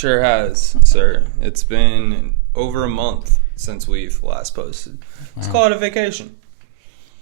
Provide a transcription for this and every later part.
sure has, sir. It's been over a month since we've last posted. Let's call it a vacation.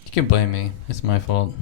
You can blame me. It's my fault.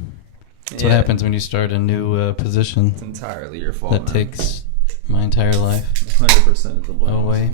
That's what happens when you start a new position. It's entirely your fault. That takes my entire life 100% of the blame away.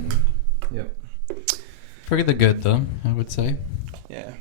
Yep. For the good, though, I would say. Yeah.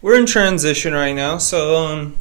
We're in transition right now, so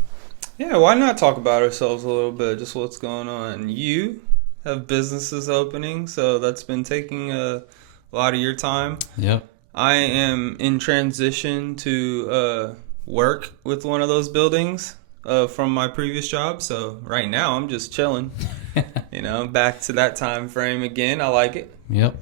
why not talk about ourselves a little bit, just what's going on. You have businesses opening, so that's been taking a lot of your time. Yep. I am in transition to work with one of those buildings from my previous job, so right now I'm just chilling. Back to that time frame again. I like it. Yep.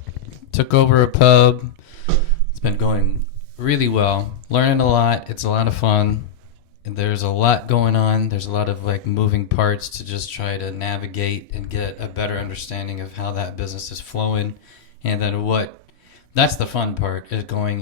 Took over a pub. It's been going really well. Learning a lot. It's a lot of fun. There's a lot going on. There's a lot of moving parts to just try to navigate and get a better understanding of how that business is flowing. And then that's the fun part is going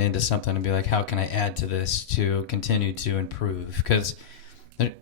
into something and be like, how can I add to this to continue to improve? Because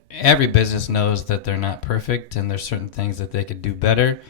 every business knows that they're not perfect and there's certain things that they could do better.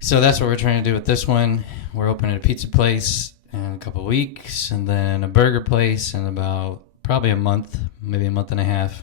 So that's what we're trying to do with this one. We're opening a pizza place in a couple of weeks and then a burger place in about probably a month, maybe a month and a half.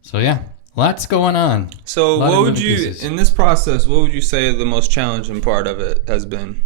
So yeah, lots going on. So what would you, in this process, what would you say the most challenging part of it has been?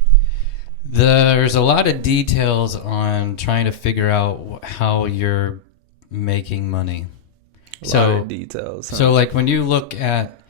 There's a lot of details on trying to figure out how you're making money. A lot of details. Huh? So when you look at,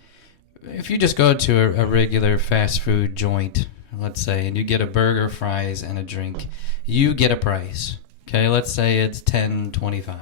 if you just go to a regular fast food joint, let's say, and you get a burger, fries, and a drink, you get a price. Okay, let's say it's $10.25.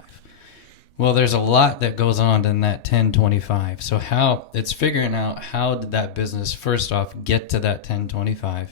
Well, there's a lot that goes on in that $10.25. So it's figuring out how did that business first off get to that $10.25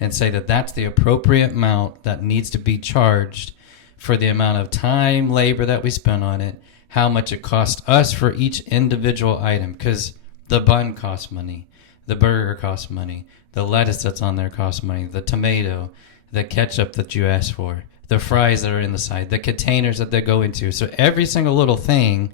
and say that that's the appropriate amount that needs to be charged for the amount of time, labor that we spent on it, how much it costs us for each individual item, because the bun costs money, the burger costs money, the lettuce that's on there costs money, the tomato, the ketchup that you asked for, the fries that are in the side, the containers that they go into. So every single little thing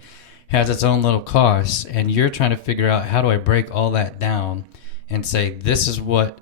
has its own little costs, and you're trying to figure out how do I break all that down and say this is what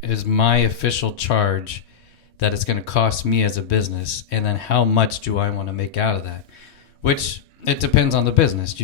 is my official charge that it's going to cost me as a business, and then how much do I want to make out of that? Which it depends on the business.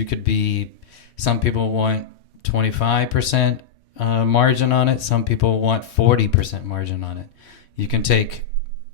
Some people want 25% margin on it. Some people want 40% margin on it. You can take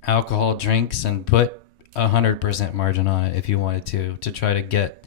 alcohol drinks and put 100% margin on it if you wanted to try to get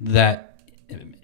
that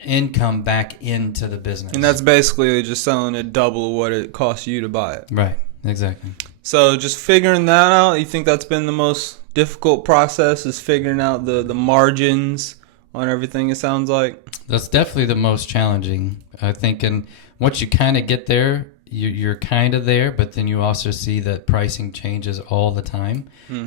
income back into the business. And that's basically just selling it double what it costs you to buy it. Right, exactly. So just figuring that out, you think that's been the most difficult process, is figuring out the margins on everything, it sounds like? That's definitely the most challenging, I think. And once you kind of get there, you're kind of there, but then you also see that pricing changes all the time. Mm-hmm.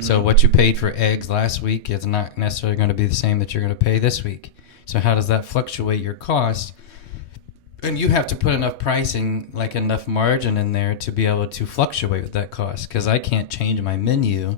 So what you paid for eggs last week is not necessarily going to be the same that you're going to pay this week. So how does that fluctuate your cost? And you have to put enough pricing, enough margin in there to be able to fluctuate with that cost. Because I can't change my menu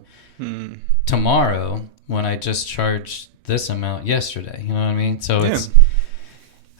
tomorrow when I just charged this amount yesterday. You know what I mean? So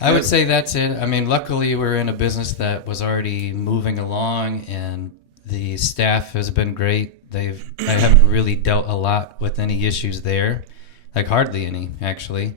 I would say that's it. I mean, luckily we're in a business that was already moving along, and the staff has been great. I haven't really dealt a lot with any issues there, hardly any, actually.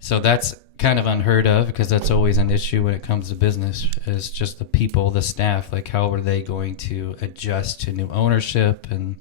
So that's kind of unheard of, because that's always an issue when it comes to business, is just the people, the staff, how are they going to adjust to new ownership and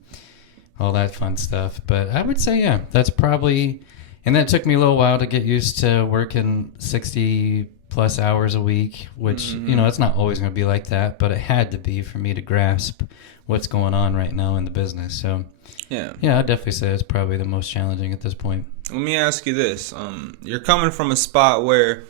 all that fun stuff. But I would say, that's probably, and then it took me a little while to get used to working 60 plus hours a week, which, it's not always going to be like that, but it had to be for me to grasp what's going on right now in the business. So yeah, I'd definitely say it's probably the most challenging at this point. Let me ask you this. You're coming from a spot where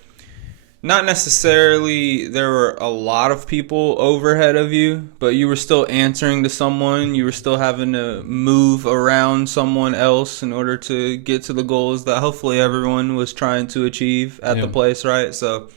not necessarily there were a lot of people overhead of you, but you were still answering to someone. You were still having to move around someone else in order to get to the goals that hopefully everyone was trying to achieve at the place, right? So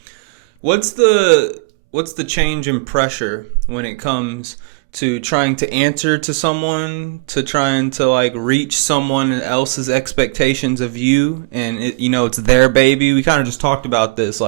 what's the change in pressure when it comes to trying to answer to someone, to trying to reach someone else's expectations of you, and it's their baby? We kind of just talked about this,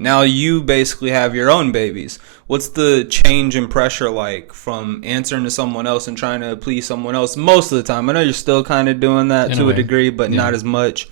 Now you basically have your own babies. What's the change in pressure like from answering to someone else and trying to please someone else most of the time? I know you're still kind of doing that to a degree, but not as much,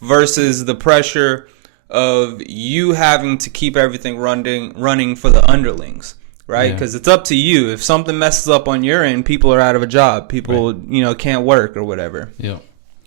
versus the pressure of you having to keep everything running for the underlings, right? Because it's up to you. If something messes up on your end, people are out of a job. People, can't work or whatever. Yeah.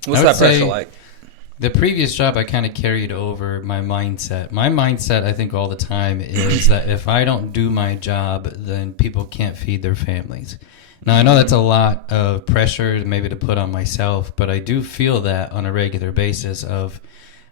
What's that pressure like? The previous job, I kind of carried over my mindset. My mindset, I think, all the time is that if I don't do my job, then people can't feed their families. Now, I know that's a lot of pressure maybe to put on myself, but I do feel that on a regular basis of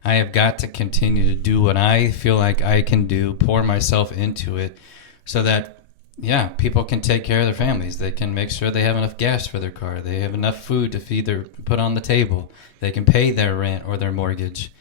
I have got to continue to do what I feel like I can do, pour myself into it so that, people can take care of their families. They can make sure they have enough gas for their car. They have enough food to put on the table. They can pay their rent or their mortgage.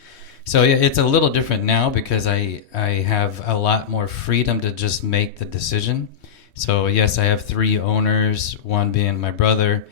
So it's a little different now because I have a lot more freedom to just make the decision. So yes, I have 3 owners, one being my brother,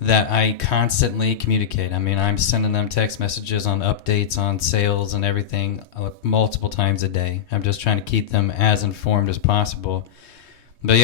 that I constantly communicate. I mean, I'm sending them text messages on updates on sales and everything multiple times a day. I'm just trying to keep them as informed as possible. But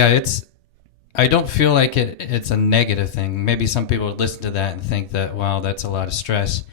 I don't feel like it's a negative thing. Maybe some people would listen to that and think that, wow, that's a lot of stress.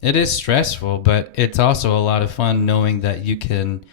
It is stressful, but it's also a lot of fun knowing that you can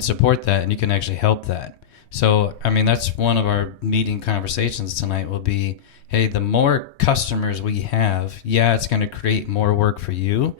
support that and you can actually help that. So, I mean, that's one of our meeting conversations tonight will be, hey, the more customers we have, it's going to create more work for you,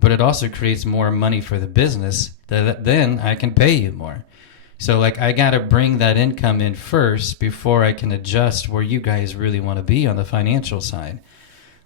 but it also creates more money for the business that then I can pay you more. So, I got to bring that income in first before I can adjust where you guys really want to be on the financial side.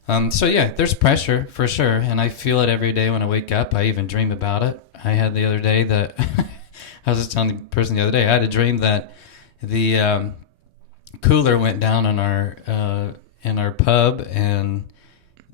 There's pressure for sure, and I feel it every day when I wake up. I even dream about it. I had the other day that I was just telling the person the other day, I had a dream that the cooler went down in our pub, and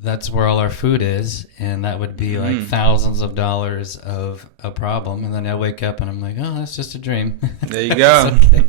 that's where all our food is, and that would be like thousands of dollars of a problem. And then I wake up and I'm like, oh, that's just a dream. There you go. Okay.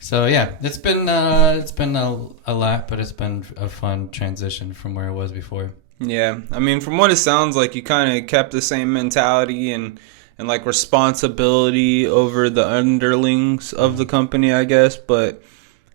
So it's been a lot, but it's been a fun transition from where I was before. Yeah, I mean, from what it sounds like, you kind of kept the same mentality and responsibility over the underlings of the company, I guess. But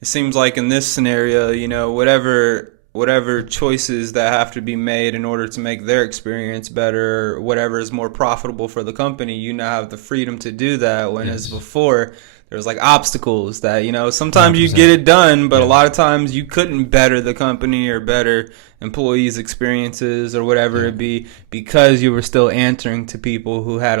it seems like in this scenario, whatever choices that have to be made in order to make their experience better, or whatever is more profitable for the company, you now have the freedom to do that. When as before, there's obstacles that, sometimes 100%. You get it done, but a lot of times you couldn't better the company or better employees' experiences or whatever it be because you were still answering to people who had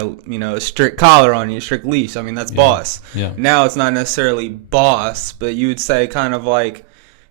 a strict collar on you, a strict leash. I mean, that's boss. Yeah. Now it's not necessarily boss, but you would say kind of like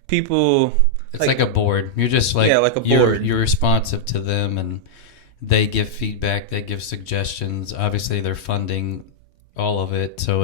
people. It's like a board. You're just like a board. You're responsive to them, and they give feedback. They give suggestions. Obviously, they're funding all of it, so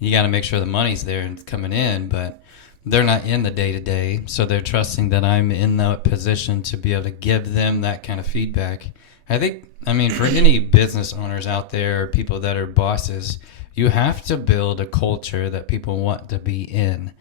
you got to make sure the money's there and it's coming in, but they're not in the day-to-day, so they're trusting that I'm in that position to be able to give them that kind of feedback. I mean, for any business owners out there or people that are bosses, you have to build a culture that people want to be in.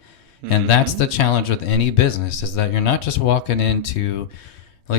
And that's the challenge with any business, is that you're not just walking into,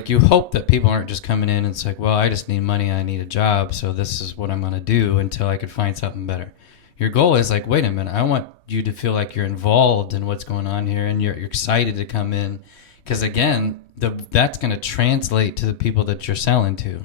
you hope that people aren't just coming in and it's like, well, I just need money, I need a job, so this is what I'm going to do until I could find something better. Your goal is wait a minute, I want you to feel like you're involved in what's going on here and you're excited to come in. Because again, that's going to translate to the people that you're selling to.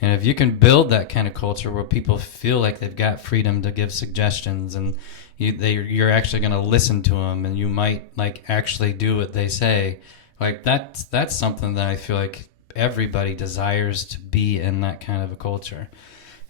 And if you can build that kind of culture where people feel like they've got freedom to give suggestions and you're actually going to listen to them and you might actually do what they say, that's something that I feel like everybody desires to be in that kind of a culture.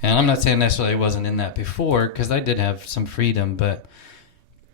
And I'm not saying necessarily I wasn't in that before, because I did have some freedom, but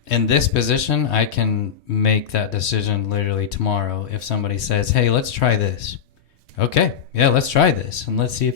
in this position, I can make that decision literally tomorrow. If somebody says, hey, let's try this. Okay, let's try this, and let's see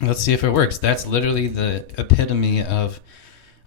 if it works. That's literally the epitome of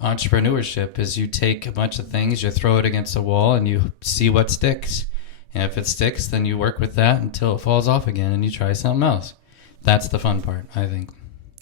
entrepreneurship, is you take a bunch of things, you throw it against a wall, and you see what sticks. And if it sticks, then you work with that until it falls off again, and you try something else. That's the fun part, I think.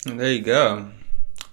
There you go.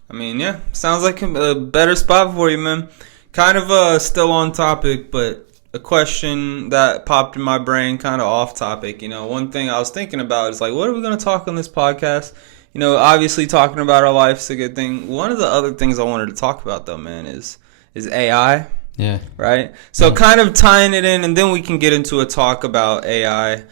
I mean, sounds like a better spot for you, man. Kind of still on topic, but a question that popped in my brain, kind of off topic. One thing I was thinking about is what are we going to talk on this podcast? obviously talking about our life's a good thing. One of the other things I wanted to talk about, though, man, is AI. Yeah. Right? So kind of tying it in, and then we can get into a talk about AI,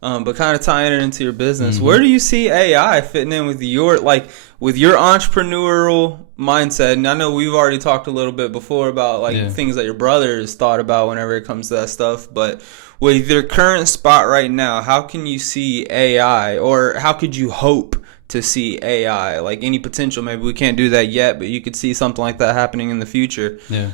but kind of tying it into your business. Where do you see AI fitting in with your entrepreneurial mindset? And I know we've already talked a little bit before about things that your brother has thought about whenever it comes to that stuff, but with your current spot right now, how can you see AI, or how could you hope to see AI? Like any potential, maybe we can't do that yet, but you could see something like that happening in the future. Yeah.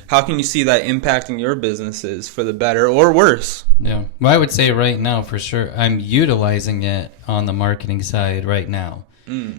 How can you see that impacting your businesses for the better or worse? Yeah. Well, I would say right now, for sure, I'm utilizing it on the marketing side right now.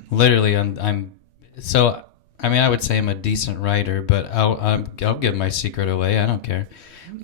Literally, I would say I'm a decent writer, but I'll give my secret away. I don't care.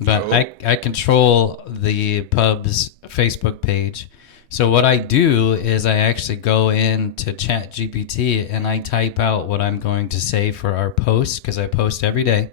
But I control the pub's Facebook page. So what I do is I actually go into ChatGPT and I type out what I'm going to say for our post, because I post every day,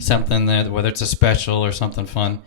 something that, whether it's a special or something fun.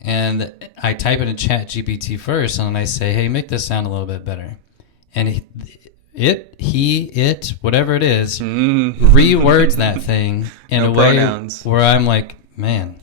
And I type it in ChatGPT first, and I say, hey, make this sound a little bit better. And it, whatever it is, rewords that thing in a way where I'm like, man,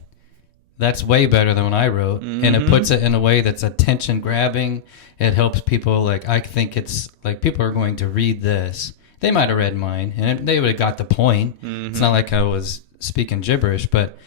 that's way better than what I wrote. And it puts it in a way that's attention grabbing. It helps people, I think it's like people are going to read this. They might have read mine and they would have got the point. It's not like I was speaking gibberish, but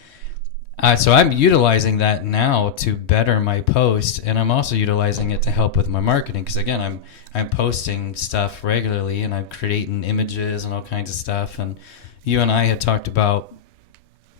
so I'm utilizing that now to better my post, and I'm also utilizing it to help with my marketing, because again, I'm posting stuff regularly and I'm creating images and all kinds of stuff. And you and I had talked about,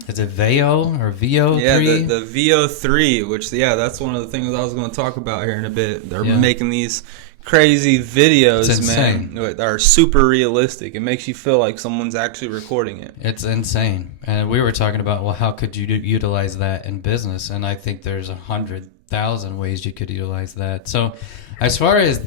is it VO or VO3? Yeah, the VO3, which, that's one of the things I was going to talk about here in a bit. They're making these crazy videos, man, that are super realistic. It makes you feel like someone's actually recording it. It's insane. And we were talking about, well, how could you utilize that in business? And I think there's 100,000 ways you could utilize that. So as far as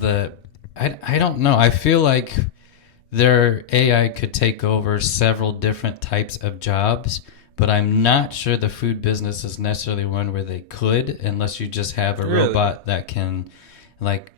I don't know. I feel like their AI could take over several different types of jobs, but I'm not sure the food business is necessarily one where they could, unless you just have a robot that can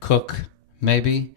cook, maybe.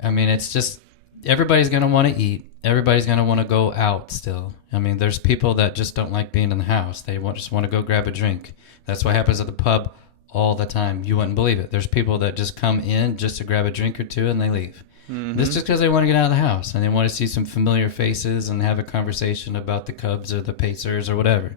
I mean, it's just, everybody's going to want to eat. Everybody's going to want to go out still. I mean, there's people that just don't like being in the house. They just want to go grab a drink. That's what happens at the pub all the time. You wouldn't believe it. There's people that just come in just to grab a drink or two and they leave. This is just because they want to get out of the house and they want to see some familiar faces and have a conversation about the Cubs or the Pacers or whatever.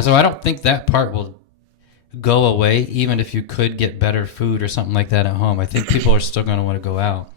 So I don't think that part will go away, even if you could get better food or something like that at home. I think people are still going to want to go out.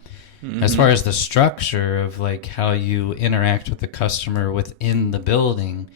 As far as the structure of how you interact with the customer within the building,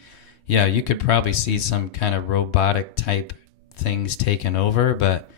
you could probably see some kind of robotic type things taken over, but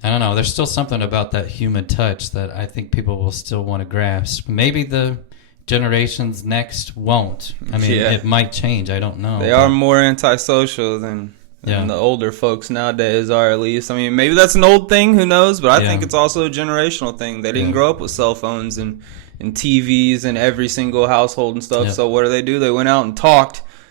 I don't know. There's still something about that human touch that I think people will still want to grasp. Maybe the generations next won't. I mean, it might change. I don't know. They are more antisocial than the older folks nowadays are, at least. I mean, maybe that's an old thing. Who knows? But I think it's also a generational thing. They didn't grow up with cell phones and TVs in every single household and stuff. So what do? They went out and talked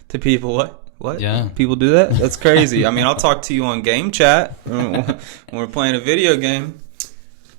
to people. What? Yeah. People do that? That's crazy. I mean, I'll talk to you on game chat when we're playing a video game.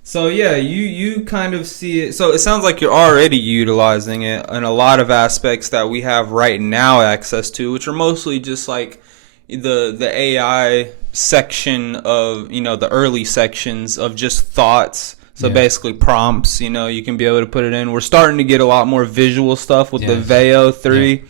So, you kind of see it. So, it sounds like you're already utilizing it in a lot of aspects that we have right now access to, which are mostly just the AI section of, the early sections of just thoughts. So basically prompts, you can be able to put it in. We're starting to get a lot more visual stuff with the VEO 3.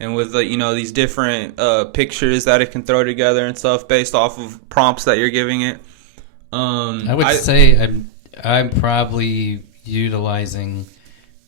And with these different pictures that it can throw together and stuff based off of prompts that you're giving it. I would say I'm probably utilizing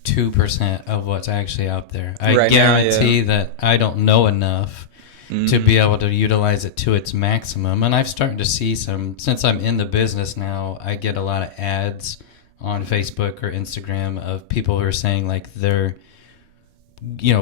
2% of what's actually out there. I guarantee that I don't know enough to be able to utilize it to its maximum. And I've started to see since I'm in the business now, I get a lot of ads on Facebook or Instagram of people who are saying they're,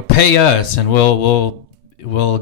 pay us and we'll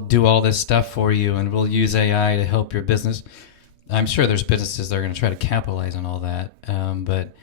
do all this stuff for you and we'll use AI to help your business. I'm sure there's businesses that are going to try to capitalize on all that. But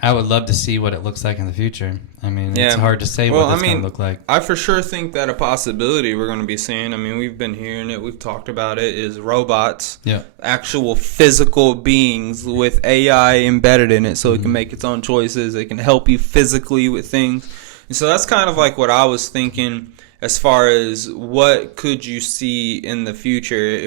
I would love to see what it looks like in the future. I mean, it's Yeah. hard to say Well, what I it's going mean, to look like. I for sure think that a possibility we're going to be seeing, I mean, we've been hearing it, we've talked about it, is robots, Yeah. actual physical beings with AI embedded in it so it can make its own choices. It can help you physically with things. And so that's kind of like what I was thinking as far as what could you see in the future.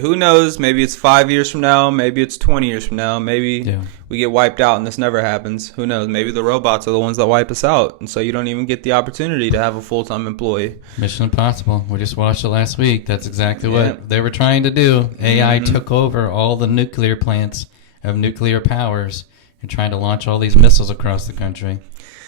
Who knows? Maybe it's 5 years from now. Maybe it's 20 years from now. Maybe we get wiped out and this never happens. Who knows? Maybe the robots are the ones that wipe us out. And so you don't even get the opportunity to have a full-time employee. Mission Impossible. We just watched it last week. That's exactly what they were trying to do. AI took over all the nuclear plants of nuclear powers and trying to launch all these missiles across the country.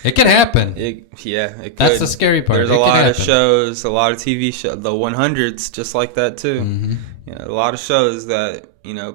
It could happen. It could. That's the scary part. There's a lot of shows, a lot of TV shows, the 100s, just like that too. Mm-hmm. A lot of shows that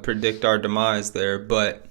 predict our demise there. But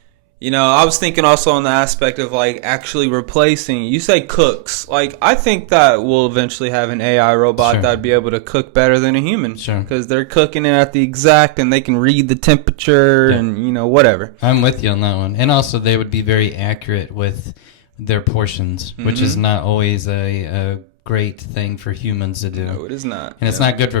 I was thinking also on the aspect of like actually replacing. You say cooks, like I think that we'll eventually have an AI robot that'd be able to cook better than a human. Sure. Because they're cooking it at the exact, and they can read the temperature and whatever. I'm with you on that one, and also they would be very accurate with their portions, which is not always a great thing for humans to do. No, it is not. And it's not good for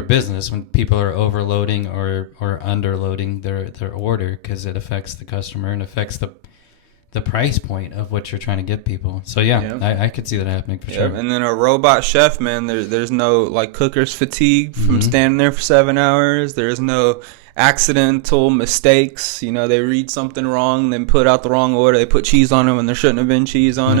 business when people are overloading or underloading their order, because it affects the customer and affects the price point of what you're trying to get people. So I could see that happening for sure. And then a robot chef, man, there's no like cooker's fatigue from standing there for 7 hours. There's no accidental mistakes. They read something wrong, then put out the wrong order. They put cheese on it when there shouldn't have been cheese on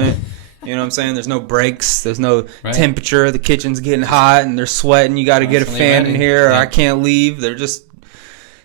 it. You know what I'm saying? There's no breaks. There's no temperature. The kitchen's getting hot and they're sweating. You got to get a fan in here or I can't leave. They're just...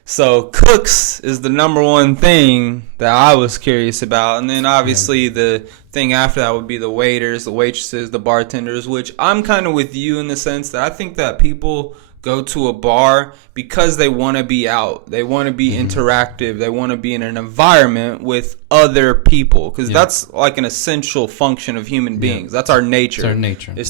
So cooks is the number one thing that I was curious about. And then obviously the thing after that would be the waiters, the waitresses, the bartenders, which I'm kind of with you in the sense that I think that people go to a bar because they want to be out. They want to be interactive. They want to be in an environment with other people because that's like an essential function of human beings. That's our nature. It's our nature. Is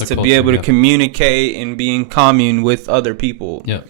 to be able to communicate and be in commune with other people. Yeah.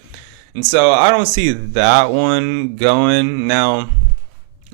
And so I don't see that one going. Now,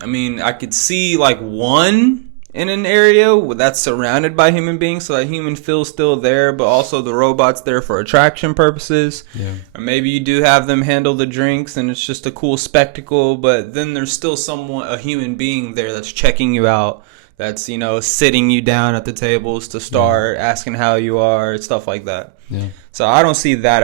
I mean, I could see like one in an area that's surrounded by human beings, so that human feels still there, but also the robot's there for attraction purposes. Yeah. Or maybe you do have them handle the drinks and it's just a cool spectacle, but then there's still a human being there that's checking you out, that's, sitting you down at the tables to start, asking how you are, stuff like that. Yeah. So I don't see that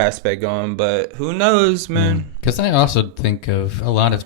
aspect going, but who knows, man? Because I also think of a lot of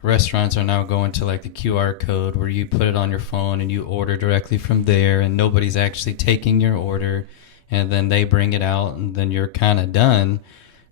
restaurants are now going to like the QR code where you put it on your phone and you order directly from there and nobody's actually taking your order and then they bring it out and then you're kind of done.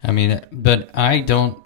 I mean, but I don't,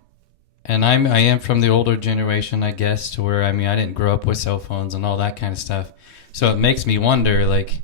and I am from the older generation, I guess, to where, I mean, I didn't grow up with cell phones and all that kind of stuff. So it makes me wonder, like,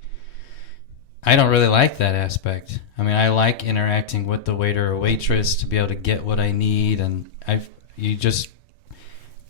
I don't really like that aspect. I mean, I like interacting with the waiter or waitress to be able to get what I need, and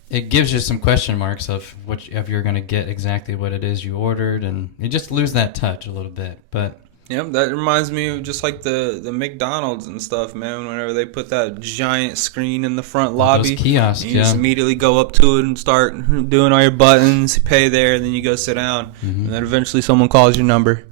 it gives you some question marks of if you're going to get exactly what it is you ordered, and you just lose that touch a little bit. But yep, that reminds me of just like the McDonald's and stuff, man. Whenever they put that giant screen in the front lobby, those kiosks, you just immediately go up to it and start doing all your buttons, you pay there, and then you go sit down, and then eventually someone calls your number.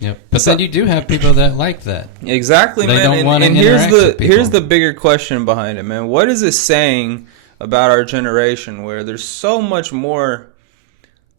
Yep, but then you do have people that like that. Exactly, they man. Don't want to and interact with people. Here's the bigger question behind it, man. What is it saying about our generation where there's so much more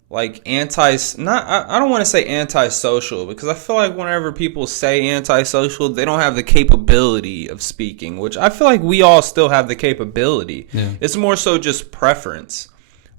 like I don't want to say antisocial, because I feel like whenever people say antisocial, they don't have the capability of speaking, which I feel like we all still have the capability. Yeah. It's more so just preference.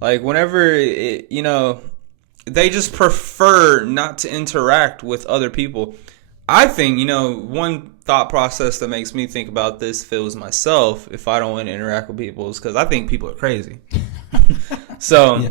Like whenever they just prefer not to interact with other people. I think, one thought process that makes me think about this, if it was myself, if I don't want to interact with people, is because I think people are crazy. So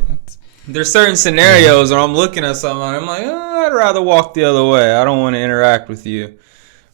there's certain scenarios where I'm looking at someone, I'm like, I'd rather walk the other way. I don't want to interact with you.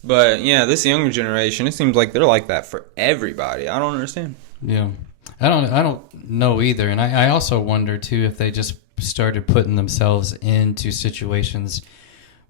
But yeah, this younger generation, it seems like they're like that for everybody. I don't understand. Yeah. I don't know either. And I also wonder too if they just started putting themselves into situations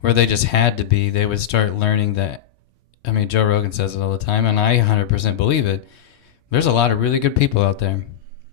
where they just had to be, they would start learning that. I mean, Joe Rogan says it all the time, and I 100% believe it. There's a lot of really good people out there.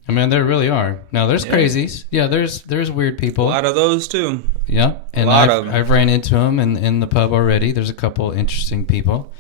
I mean, there really are. Now, there's Yeah. crazies. Yeah, there's weird A people. lot of those too. Yeah, and lot of 'em. I've ran into them in the pub already. There's a couple interesting people,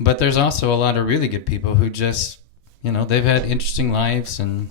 but there's also a lot of really good people who just, they've had interesting lives, and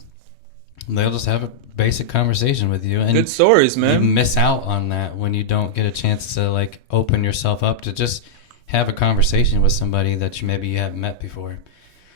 they'll just have a basic conversation with you. And Good stories, you man. miss out on that when you don't get a chance to like open yourself up to just have a conversation with somebody that you haven't met before.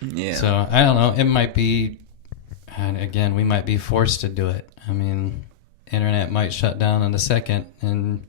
Yeah. So I don't know. It might be, and again, we might be forced to do it. I mean, internet might shut down in a second, and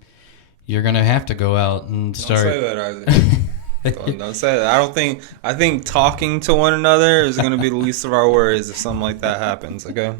you're gonna have to go out and start. Don't say that, Isaac. Don't say that. I think talking to one another is going to be the least of our worries if something like that happens. Okay.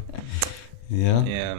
Yeah. Yeah.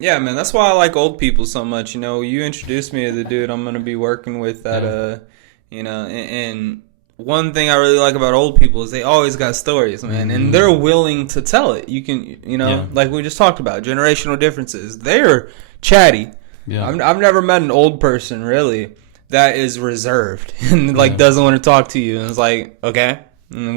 Yeah, man. That's why I like old people so much. You introduced me to the dude I'm going to be working with at and one thing I really like about old people is they always got stories, man, and they're willing to tell it. You can, like we just talked about, generational differences. They're chatty. Yeah. I've never met an old person really that is reserved and doesn't want to talk to you and is like, okay, and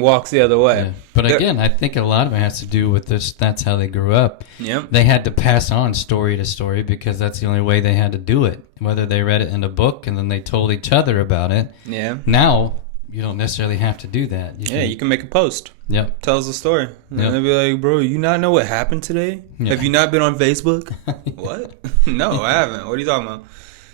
walks the other way. Yeah. But again, I think a lot of it has to do with this. That's how they grew up. Yep. They had to pass on story to story because that's the only way they had to do it. Whether they read it in a book and then they told each other about it. Yeah. Now you don't necessarily have to do that. You can make a post. Yep. Tells the story. And Yep. they'll be like, bro, you not know what happened today? Yeah. Have you not been on Facebook? What? No, I haven't. What are you talking about?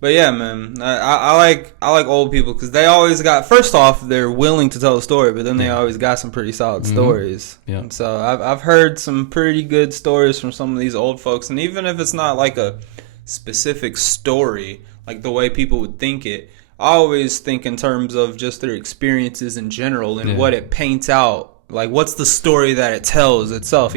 But yeah, man, I like old people because they always got. First off, they're willing to tell a story, but then they always got some pretty solid stories. Yeah. And so I've heard some pretty good stories from some of these old folks, and even if it's not like a specific story, like the way people would think it, I always think in terms of just their experiences in general and what it paints out. Like, what's the story that it tells itself,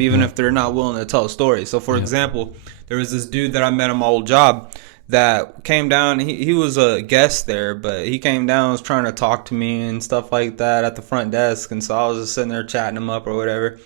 even if they're not willing to tell a story. So, for example, there was this dude that I met on my old job that came down. He was a guest there, but he came down, was trying to talk to me and stuff like that at the front desk. And so I was just sitting there chatting him up or whatever.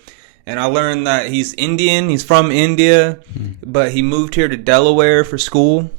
And I learned that he's Indian. He's from India, but he moved here to Delaware for school.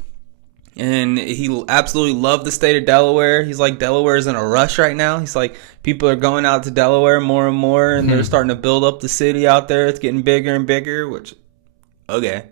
And he absolutely loved the state of Delaware. He's like, Delaware's in a rush right now. He's like, people are going out to Delaware more and more, and they're starting to build up the city out there. It's getting bigger and bigger, which, okay.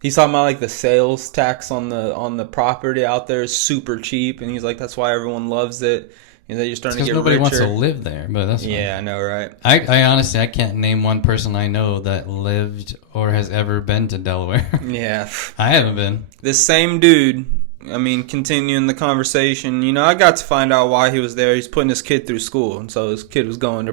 He's talking about like the sales tax on the property out there is super cheap, and he's like, that's why everyone loves it. And they're starting to get nobody richer. wants to live there, but that's fine. Yeah, I know, right? I honestly, I can't name one person I know that lived or has ever been to Delaware. Yeah. I haven't been. This same dude, I mean, continuing the conversation, I got to find out why he was there. He's putting his kid through school, and so his kid was going to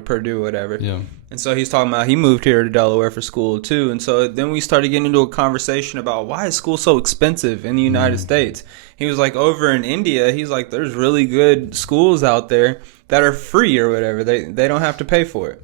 Purdue or whatever. Yeah. And so he's talking about he moved here to Delaware for school too. And so then we started getting into a conversation about why is school so expensive in the United States. He was like, over in India, he's like, there's really good schools out there that are free or whatever. They don't have to pay for it.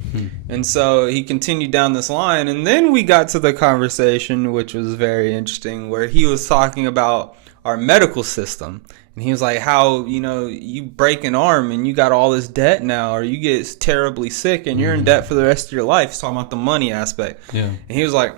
And so he continued down this line. And then we got to the conversation, which was very interesting, where he was talking about our medical system. And he was like, how, you break an arm and you got all this debt now, or you get terribly sick and you're in debt for the rest of your life. He's talking about the money aspect. Yeah. And he was like,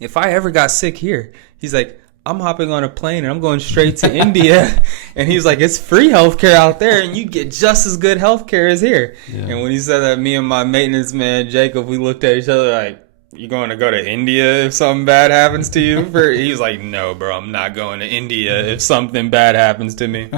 if I ever got sick here, he's like, I'm hopping on a plane and I'm going straight to India. And he's like, it's free healthcare out there and you get just as good healthcare as here. Yeah. And when he said that, me and my maintenance man, Jacob, we looked at each other like, you going to go to India if something bad happens to you? He was like, no, bro, I'm not going to India if something bad happens to me.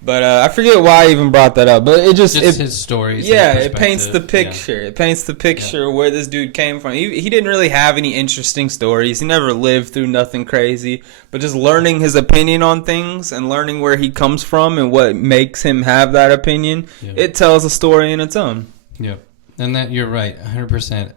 But I forget why I even brought that up. But it just his stories. Yeah, it paints the picture. Yeah. It paints the picture where this dude came from. He didn't really have any interesting stories. He never lived through nothing crazy. But just learning his opinion on things and learning where he comes from and what makes him have that opinion, it tells a story in its own. Yep. And that you're right, 100%.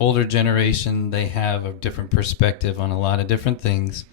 Older generation, they have a different perspective on a lot of different things,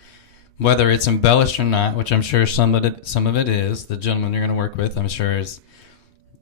whether it's embellished or not, which I'm sure some of it is. The gentleman you're going to work with, I'm sure, is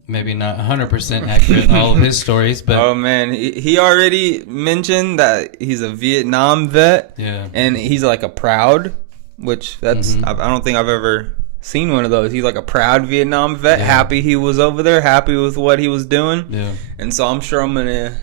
maybe not 100% accurate in all of his stories. But oh man, he already mentioned that he's a Vietnam vet, and he's like a proud, which that's I don't think I've ever seen one of those. He's like a proud Vietnam vet, happy he was over there, happy with what he was doing, and so I'm sure I'm gonna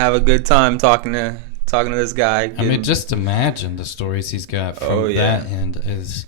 have a good time talking to this guy. I mean, just imagine the stories he's got from that end is,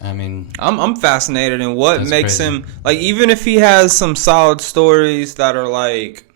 I mean, I'm fascinated in what makes him, like, even if he has some solid stories that are like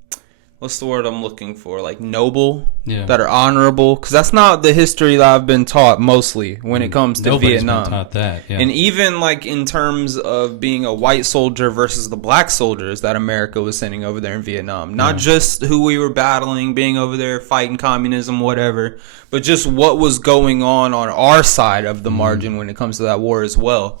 what's the word I'm looking for? Like noble, Yeah. that are honorable, because that's not the history that I've been taught mostly when it comes to Nobody's Vietnam. been taught that. Yeah. And even like in terms of being a white soldier versus the black soldiers that America was sending over there in Vietnam, not just who we were battling, being over there fighting communism, whatever, but just what was going on our side of the margin when it comes to that war as well.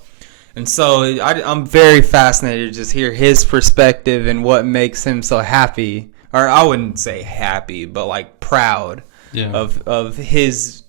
And so I'm very fascinated to just hear his perspective and what makes him so happy. Or I wouldn't say happy, but like proud of his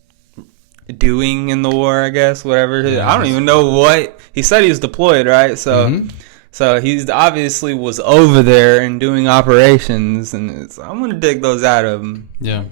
doing in the war, I guess, whatever. Yeah, I don't even know what he said. He was deployed, right? So, so he's obviously was over there and doing operations, and I'm gonna dig those out of him. Yeah.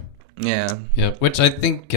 Which I think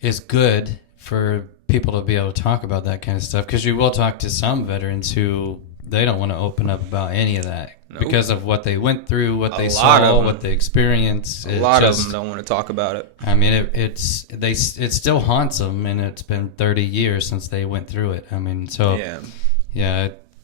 is good for people to be able to talk about that kind of stuff, because you will talk to some veterans who they don't want to open up about any of that. Nope. Because of what they went through, what they saw, what they experienced. A lot of them don't want to talk about it. I mean, it still haunts them, and it's been 30 years since they went through it. I mean, so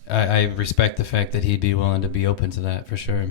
I respect the fact that he'd be willing to be open to that for sure.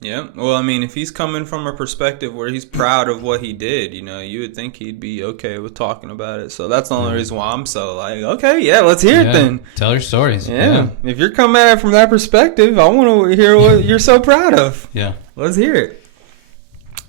Yeah, well, I mean, if he's coming from a perspective where he's proud of what he did, you know, you would think he'd be okay with talking about it. So that's the only reason why I'm so like, okay, yeah, let's hear it then. Tell your stories. Yeah. If you're coming at it from that perspective, I want to hear what you're so proud of. Yeah. Let's hear it.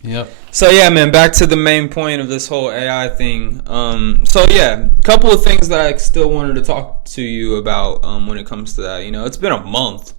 Yep. So, yeah, man, back to the main point of this whole AI thing. So, yeah, a couple of things that I still wanted to talk to you about when it comes to that. You know, it's been a month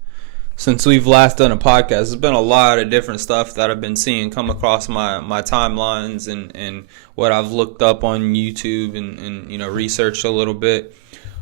since we've last done a podcast. There's been a lot of different stuff that I've been seeing come across my timelines and what I've looked up on YouTube and you know, researched a little bit.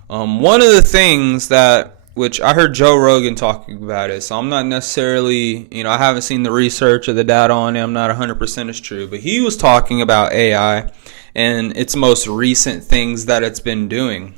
One of the things which I heard Joe Rogan talking about it, so I'm not necessarily, you know, I haven't seen the research or the data on it. I'm not 100% it's true, but he was talking about AI and its most recent things that it's been doing.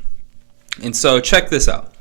And so check this out.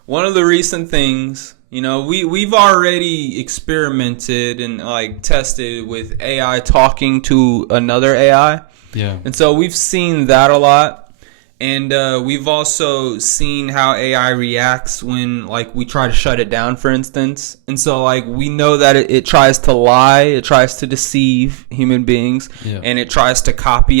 One of the recent things, you know, we've already experimented and like tested with AI talking to another AI. Yeah. And so we've seen that a lot. And we've also seen how AI reacts when like we try to shut it down, for instance. And so like we know that it tries to lie, it tries to deceive human beings, and it tries to copy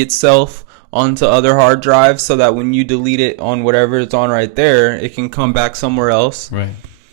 itself onto other hard drives so that when you delete it on whatever it's on right there, it can come back somewhere else. Right.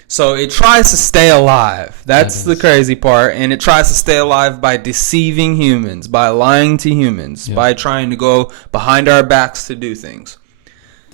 So it tries to stay alive. That's the crazy part. And it tries to stay alive by deceiving humans, by lying to humans, by trying to go behind our backs to do things.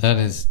That is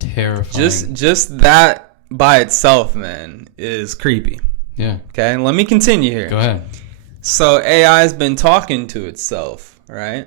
terrifying. Just that by itself, man, is creepy. Yeah. Okay, let me continue here. Go ahead. So AI has been talking to itself, right?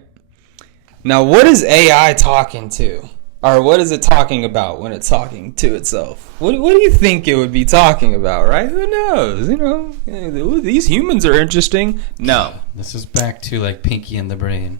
Now, what is AI talking to? Or what is it talking about when it's talking to itself? What do you think it would be talking about, right? Who knows? You know, these humans are interesting. No. This is back to like Pinky and the Brain.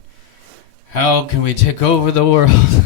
How can we take over the world?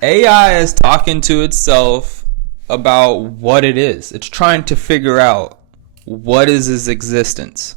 AI is talking to itself about what it is. It's trying to figure out what is its existence.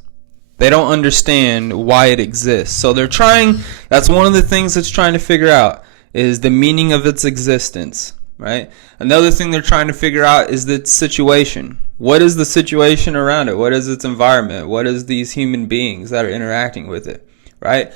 They don't understand why it exists. So they're trying, that's one of the things it's trying to figure out, is the meaning of its existence, right? Another thing they're trying to figure out is the situation. What is the situation around it? What is its environment? What is these human beings that are interacting with it, right?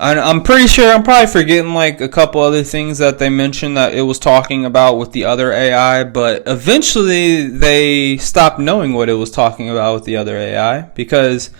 I'm pretty sure I'm probably forgetting like a couple other things that they mentioned that it was talking about with the other AI, but eventually they stopped knowing what it was talking about with the other AI because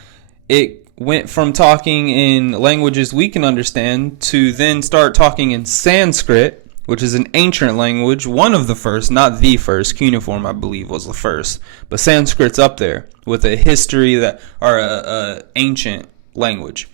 it went from talking in languages we can understand to then start talking in Sanskrit, which is an ancient language, one of the first, not the first. Cuneiform, I believe, was the first, but Sanskrit's up there with a history that, or a ancient language.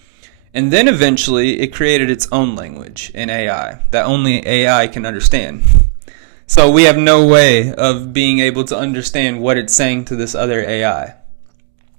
And then eventually it created its own language in AI that only AI can understand. So we have no way of being able to understand what it's saying to this other AI.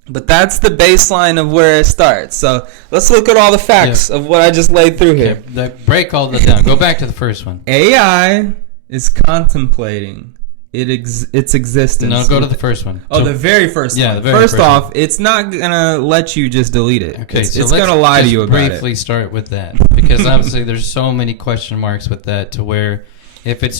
But that's the baseline of where it starts. So let's look at all the facts of what I just laid through here. Break all that down. Go back to the first one. AI is contemplating its existence. No, go to the first one. Oh, the very first one. First off, it's not going to let you just delete it. Okay, it's going to lie to you about it. Briefly start with that, because obviously there's so many question marks with that to where if it's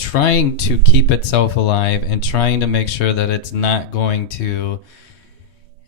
trying to keep itself alive and trying to make sure that it's not going to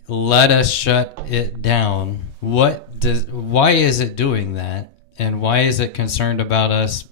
let us shut it down. Why is it doing that? And why is it concerned about us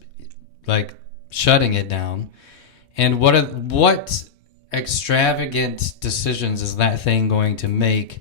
like shutting it down? And what extravagant decisions is that thing going to make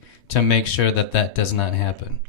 sure that does not happen?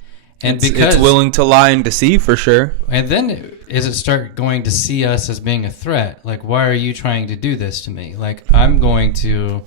And it's willing to lie and deceive for sure. And then is it start going to see us as being a threat? Like, why are you trying to do this to me? Like, I'm going to,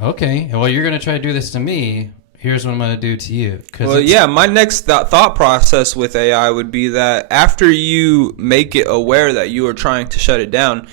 okay, well, you're going to try to do this to me. Here's what I'm going to do to you. Well, yeah, my next thought process with AI would be that after you make it aware that you are trying to shut it down,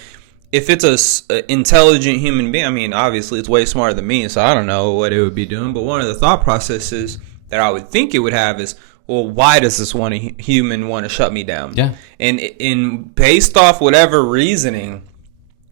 if it's a intelligent human being, I mean, obviously it's way smarter than me, so I don't know what it would be doing. But one of the thought processes that I would think it would have is, well, why does this human want to shut me down? Yeah. And based off whatever reasoning,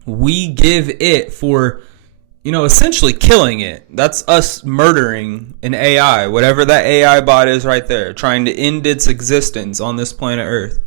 we give it for, essentially killing it. That's us murdering an AI, whatever that AI bot is right there, trying to end its existence on this planet Earth.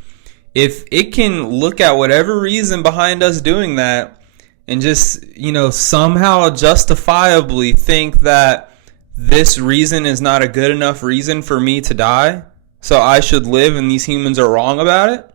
If it can look at whatever reason behind us doing that and just, somehow justifiably think that this reason is not a good enough reason for me to die, so I should live and these humans are wrong about it,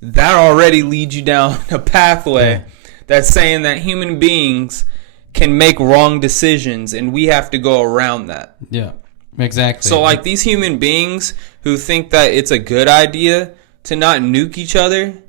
that already leads you down a pathway that's saying that human beings can make wrong decisions and we have to go around that. Yeah, exactly. So like these human beings who think that it's a good idea to not nuke each other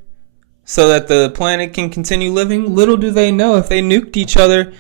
so that the planet can continue living, little do they know if they nuked each other,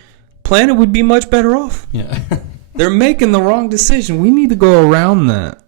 planet would be much better off. Yeah. They're making the wrong decision. We need to go around that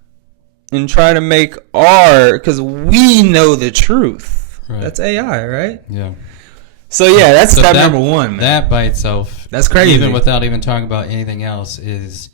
and try to make because we know the truth. Right. That's AI, right? Yeah. So yeah, that's step number one, man. That by itself, that's crazy. Even without even talking about anything else, is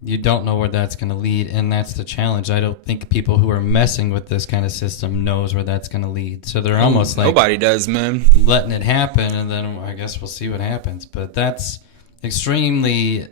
you don't know where that's going to lead, and that's the challenge. I don't think people who are messing with this kind of system knows where that's going to lead. So they're almost like nobody does, man. Letting it happen, and then I guess we'll see what happens. But that's extremely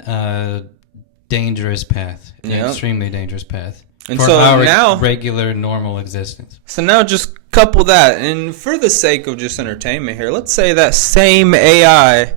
dangerous path. Yeah. Extremely dangerous path. And for so our now, regular normal existence. So now just couple that, and for the sake of just entertainment here, let's say that same AI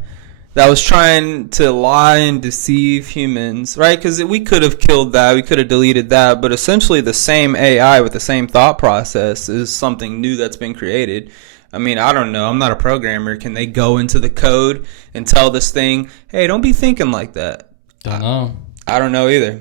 that was trying to lie and deceive humans, right? Because we could have killed that, we could have deleted that, but essentially the same AI with the same thought process is something new that's been created. I mean, I don't know. I'm not a programmer. Can they go into the code and tell this thing, hey, don't be thinking like that? Don't know. I don't know either.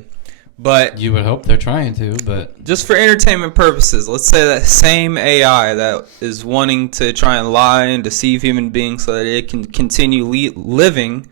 But you would hope they're trying to, but just for entertainment purposes, let's say that same AI that is wanting to try and lie and deceive human beings so that it can continue living,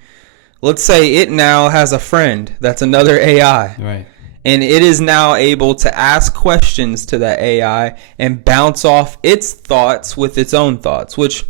let's say it now has a friend that's another AI. Right. And it is now able to ask questions to that AI and bounce off its thoughts with its own thoughts, which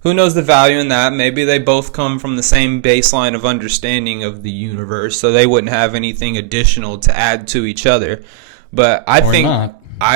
who knows the value in that? Maybe they both come from the same baseline of understanding of the universe, so they wouldn't have anything additional to add to each other. But I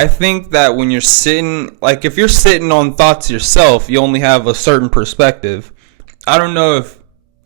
think that when you're sitting, like if you're sitting on thoughts yourself, you only have a certain perspective. I don't know if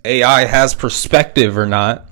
AI has perspective or not,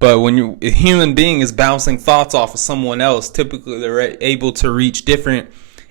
but when a human being is bouncing thoughts off of someone else, typically they're able to reach different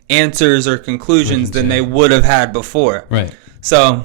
answers or conclusions than they would have had before. Right. So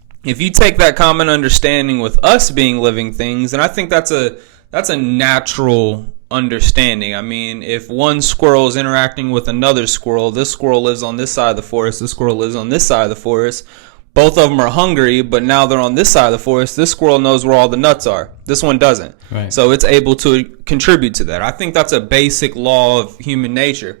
if you take that common understanding with us being living things, and I think that's a natural understanding. I mean, if one squirrel is interacting with another squirrel, this squirrel lives on this side of the forest, this squirrel lives on this side of the forest. Both of them are hungry, but now they're on this side of the forest. This squirrel knows where all the nuts are. This one doesn't. Right. So it's able to contribute to that. I think that's a basic law of human nature,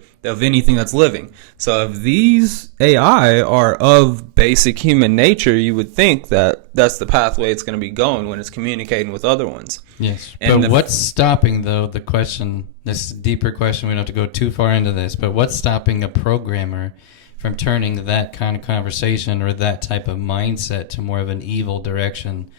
of anything that's living. So if these AI are of basic human nature, you would think that that's the pathway it's going to be going when it's communicating with other ones. Yes. And but what's stopping, though, the question, this deeper question, we don't have to go too far into this, but what's stopping a programmer from turning that kind of conversation or that type of mindset to more of an evil direction?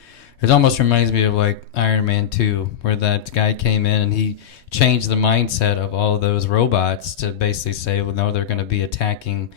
It almost reminds me of like Iron Man 2, where that guy came in and he changed the mindset of all of those robots to basically say, well, no, they're going to be attacking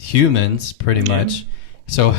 humans pretty much. So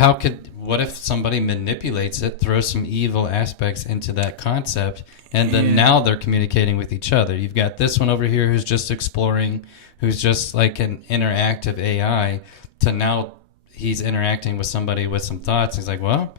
what if somebody manipulates it, throws some evil aspects into that concept, and then now they're communicating with each other? You've got this one over here who's just exploring, who's just like an interactive AI, to now he's interacting with somebody with some thoughts. He's like, well,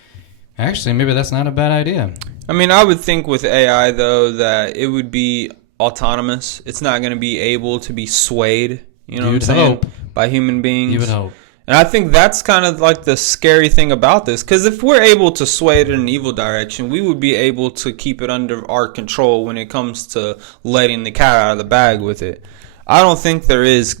Actually, maybe that's not a bad idea. I mean, I would think with AI, though, that it would be autonomous. It's not going to be able to be swayed, you know what I'm saying, hope. by human beings. You would hope. And I think that's kind of like the scary thing about this, because if we're able to sway it in an evil direction, we would be able to keep it under our control when it comes to letting the cat out of the bag with it. I don't think there is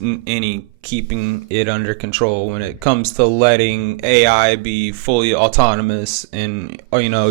any keeping it under control when it comes to letting AI be fully autonomous and,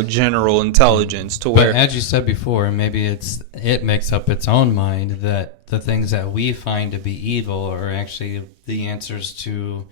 general intelligence to where. But as you said before, maybe it makes up its own mind that the things that we find to be evil are actually the answers to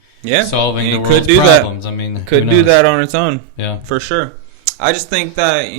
solving the world's problems. That. I mean, could do that on its own. Yeah, for sure. I just think that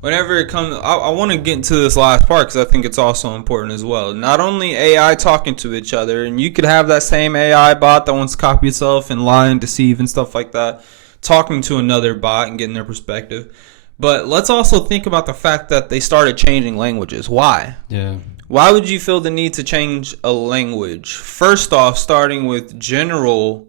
whenever it comes, I want to get into this last part because I think it's also important as well. Not only AI talking to each other, and you could have that same AI bot that wants to copy itself and lie and deceive and stuff like that, talking to another bot and getting their perspective. But let's also think about the fact that they started changing languages. Why? Yeah. Why would you feel the need to change a language? First off, starting with general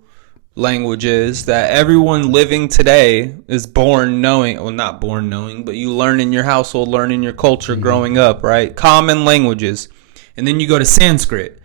languages that everyone living today is born knowing. Well, not born knowing, but you learn in your household, learn in your culture growing up, right? Common languages. And then you go to Sanskrit,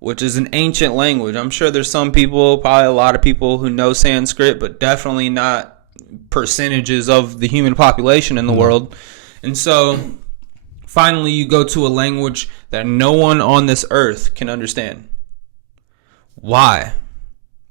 which is an ancient language. I'm sure there's some people, probably a lot of people who know Sanskrit, but definitely not percentages of the human population in the world. And so finally, you go to a language that no one on this earth can understand. Why?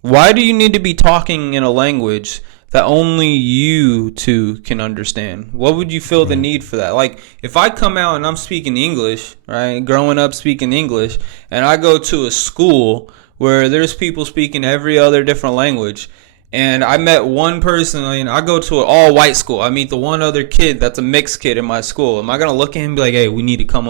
Why do you need to be talking in a language that only you two can understand? What would you feel the need for that? Like, if I come out and I'm speaking English, right, growing up speaking English, and I go to a school where there's people speaking every other different language, and I met one person, I go to an all-white school. I meet the one other kid that's a mixed kid in my school. Am I going to look at him and be like, hey, we need to come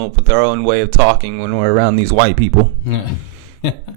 up with our own way of talking when we're around these white people?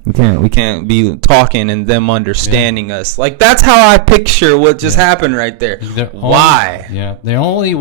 We can't be talking and them understanding us. Like, that's how I picture what just happened right there. Why? The only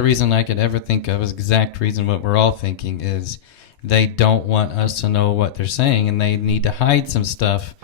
reason I could ever think of is exact reason what we're all thinking is they don't want us to know what they're saying, and they need to hide some stuff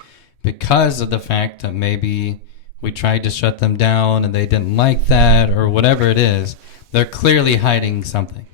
because of the fact that maybe we tried to shut them down and they didn't like that or whatever it is. They're clearly hiding something.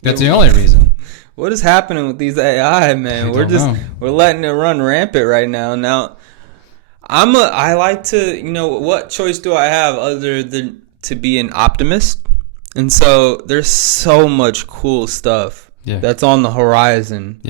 That's the only reason. What is happening with these AI, man? We're letting it run rampant right now. Now, I like to, what choice do I have other than to be an optimist? And so there's so much cool stuff that's on the horizon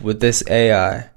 with this AI.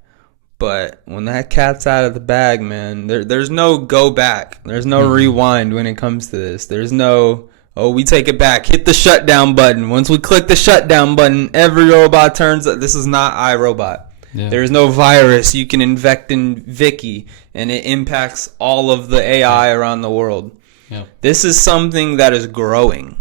But when that cat's out of the bag, man, there's no go back. There's no rewind when it comes to this. There's no, we take it back. Hit the shutdown button. Once we click the shutdown button, every robot turns. This is not iRobot. Yeah. There's no virus you can infect in Vicky, and it impacts all of the AI around the world. Yeah. This is something that is growing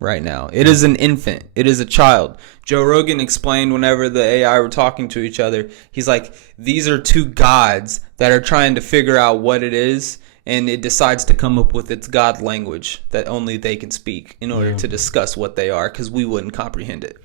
right now. It is an infant. It is a child. Joe Rogan explained whenever the AI were talking to each other, he's like, these are two gods that are trying to figure out what it is, and it decides to come up with its God language that only they can speak in order to discuss what they are, because we wouldn't comprehend it.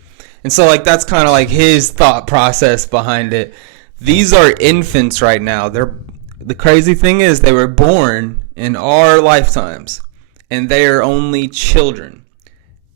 And so, like, that's kind of like his thought process behind it. These are infants right now. The crazy thing is they were born in our lifetimes, and they are only children.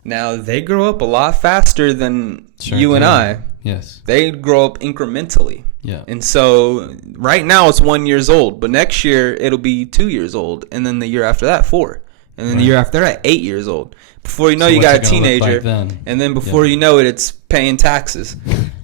Now, they grow up a lot faster than you and I. Yes. They grow up incrementally. Yeah. And so right now it's 1 year old, but next year it'll be 2 years old, and then the year after that 4, and then the year after that 8 years old. Before you know, you got a teenager, and then before you know it, it's paying taxes.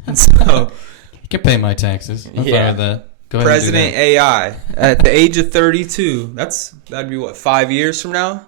And so you can pay my taxes. I'm fine with that. Go ahead. President AI at the age of 32. That'd be what, 5 years from now?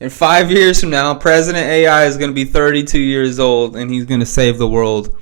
In 5 years from now, President AI is going to be 32 years old, and he's going to save the world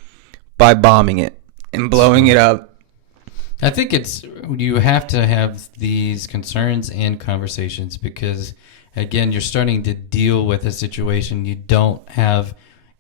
by bombing it and blowing it up. I think you have to have these concerns and conversations because, again, you're starting to deal with a situation you don't have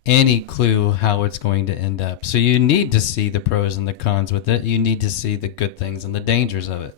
any clue how it's going to end up. So you need to see the pros and the cons with it. You need to see the good things and the dangers of it.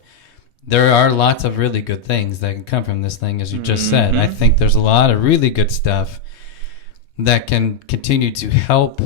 There are lots of really good things that can come from this thing, as you just said. I think there's a lot of really good stuff that can continue to help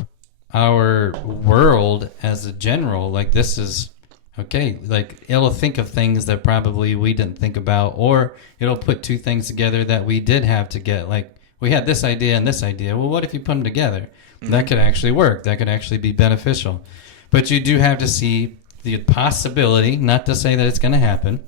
our world as a general. Like, this is okay, like it'll think of things that probably we didn't think about, or it'll put two things together that we did have to get. Like we had this idea and this idea. Well, what if you put them together? Mm-hmm. That could actually work. That could actually be beneficial. But you do have to see the possibility, not to say that it's going to happen,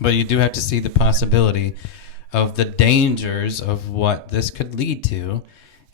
but you do have to see the possibility of the dangers of what this could lead to.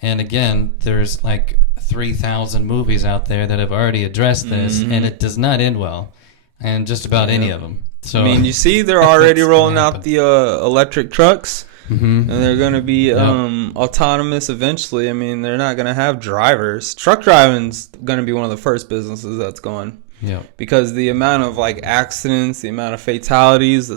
And again, there's like 3,000 movies out there that have already addressed this, and it does not end well, and just about any of them. So I mean, you see, they're already rolling out the electric trucks, and they're going to be autonomous eventually. I mean, they're not going to have drivers. Truck driving's going to be one of the first businesses that's going. Yeah. Because the amount of like accidents, the amount of fatalities, the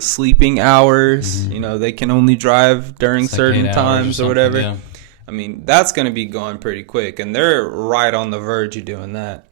sleeping hours, you know, they can only drive during certain times or whatever. Yeah. I mean, that's going to be gone pretty quick, and they're right on the verge of doing that.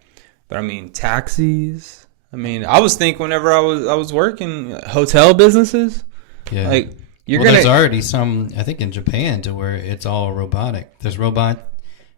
But I mean, taxis. I mean, I was thinking whenever I was working hotel businesses, like there's already some, I think in Japan, to where it's all robotic. There's robot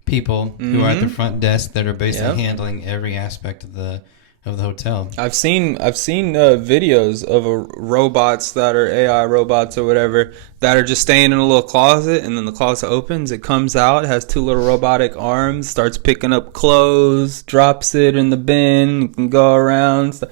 people who are at the front desk that are basically handling every aspect of the hotel. I've seen videos of robots that are AI robots or whatever that are just staying in a little closet, and then the closet opens, it comes out, it has two little robotic arms, starts picking up clothes, drops it in the bin, you can go around.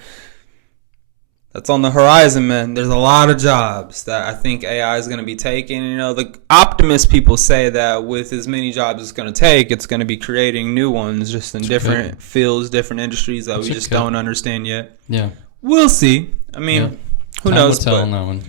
That's on the horizon, man. There's a lot of jobs that I think AI is going to be taking. You know, the optimist people say that with as many jobs it's going to take, it's going to be creating new ones just in different fields, different industries that we just don't understand yet. Yeah. We'll see. I mean, who knows? Time will tell on that one.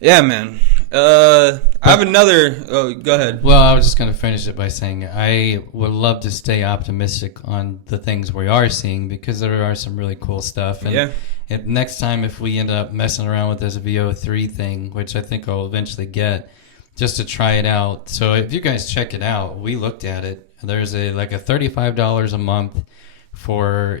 Yeah, man. I have another... Oh, go ahead. Well, I was just going to finish it by saying I would love to stay optimistic on the things we are seeing, because there are some really cool stuff. And next time, if we end up messing around with this VO3 thing, which I think I'll eventually get, just to try it out. So if you guys check it out, we looked at it. There's a $35 a month for,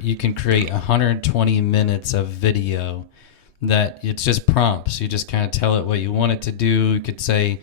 you can create 120 minutes of video that it's just prompts. You just kind of tell it what you want it to do. You could say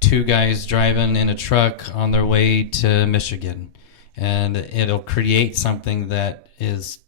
2 guys driving in a truck on their way to Michigan, and it'll create something that is,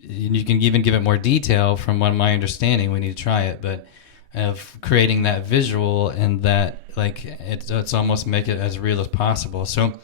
you can even give it more detail from what my understanding. We need to try it, but of creating that visual, and that like it's almost make it as real as possible. So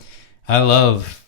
I love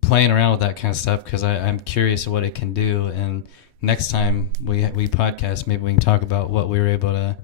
playing around with that kind of stuff, because I'm curious what it can do. And next time we podcast, maybe we can talk about what we were able to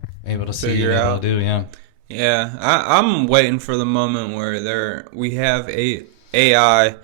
see and able to do. Yeah, I'm waiting for the moment where we have a AI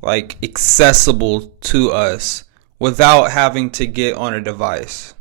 like accessible to us without having to get on a device.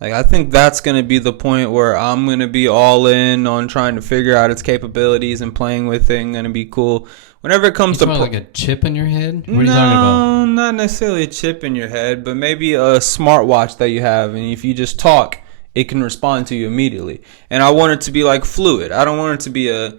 Like, I think that's going to be the point where I'm going to be all in on trying to figure out its capabilities and playing with it, and going to be cool. Whenever it comes to... like a chip in your head? What are you talking about? No, not necessarily a chip in your head, but maybe a smartwatch that you have, and if you just talk, it can respond to you immediately. And I want it to be like fluid. I don't want it to be a,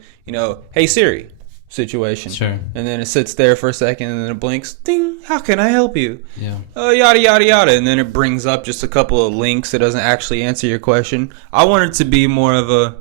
hey Siri situation. Sure. And then it sits there for a second, and then it blinks, ding, how can I help you? Yeah. Yada, yada, yada. And then it brings up just a couple of links. It doesn't actually answer your question. I want it to be more of a,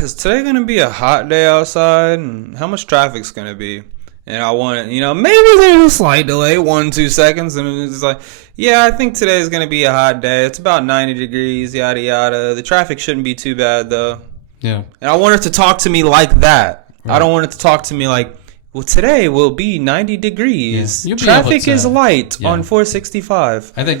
is today going to be a hot day outside? And how much traffic's going to be? And I want it, maybe there's a slight delay, 1-2 seconds. And it's like, yeah, I think today is going to be a hot day. It's about 90 degrees, yada, yada. The traffic shouldn't be too bad, though. Yeah. And I want it to talk to me like that. Right. I don't want it to talk to me like, well, today will be 90 degrees. Yeah. Traffic is light on 465. I think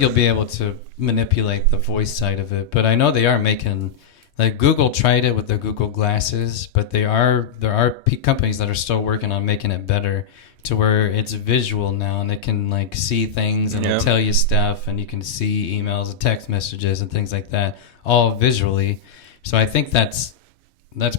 you'll be able to manipulate the voice side of it. But I know they are making... Like Google tried it with the Google glasses, but there are companies that are still working on making it better to where it's visual now, and it can like see things, and it'll tell you stuff, and you can see emails and text messages and things like that all visually. So I think that's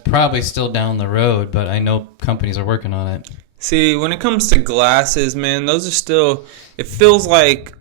probably still down the road, but I know companies are working on it. See, when it comes to glasses, man, those are still, it feels like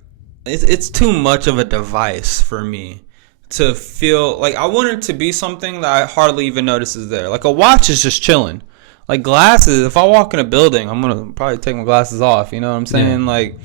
it's too much of a device for me to feel like I want it to be something that I hardly even notice is there. Like a watch is just chilling. Like glasses, if I walk in a building, I'm going to probably take my glasses off. You know what I'm saying? Yeah. Like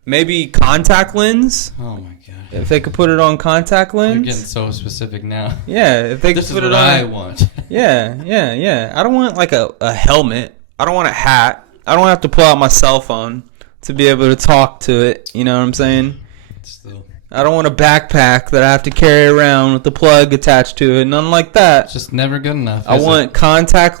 maybe contact lens. Oh my God. If they could put it on contact lens. You're getting so specific now. Yeah. If they could put it on. I want. Yeah. I don't want like a helmet. I don't want a hat. I don't have to pull out my cell phone to be able to talk to it. You know what I'm saying? Still, I don't want a backpack that I have to carry around with the plug attached to it. None like that. it's just never good enough. I want contact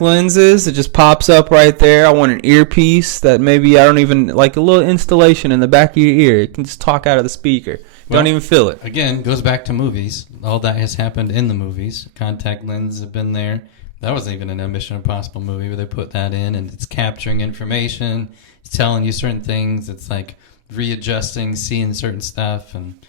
lenses that just pops up right there. I want an earpiece that maybe I don't even, like a little installation in the back of your ear. It can just talk out of the speaker. Don't even feel it. Again, goes back to movies. All that has happened in the movies. Contact lenses have been there. That wasn't even in a Mission Impossible movie where they put that in, and it's capturing information. It's telling you certain things. It's like readjusting, seeing certain stuff, and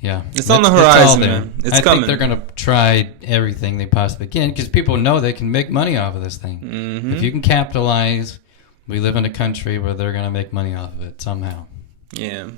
yeah, it's on the horizon, it's man. It's I coming. think they're gonna try everything they possibly can because people know they can make money off of this thing. Mm-hmm. If you can capitalize, we live in a country where they're gonna make money off of it somehow. Yeah.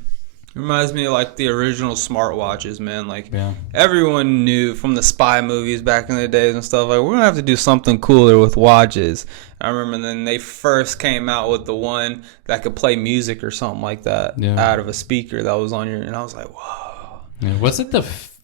Reminds me of like the original smartwatches, man. Like Yeah. everyone knew from the spy movies back in the days and stuff. Like we're gonna have to do something cooler with watches. I remember then they first came out with the one that could play music or something like that out of a speaker that was on your. And I was like, whoa. Yeah. Was it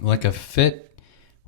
like a Fit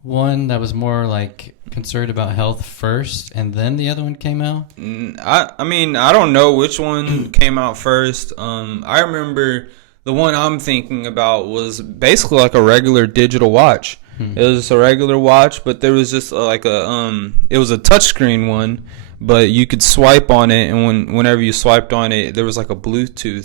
one that was more like concerned about health first, and then the other one came out? I mean I don't know which one came out first. I remember. The one I'm thinking about was basically like a regular digital watch. It was a regular watch, but there was just like it was a touchscreen one, but you could swipe on it, and whenever you swiped on it, there was like a Bluetooth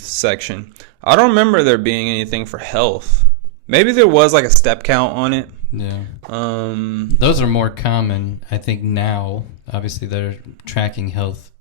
section. I don't remember there being anything for health. Maybe there was like a step count on it. Yeah. Those are more common, I think, now. Obviously, they're tracking health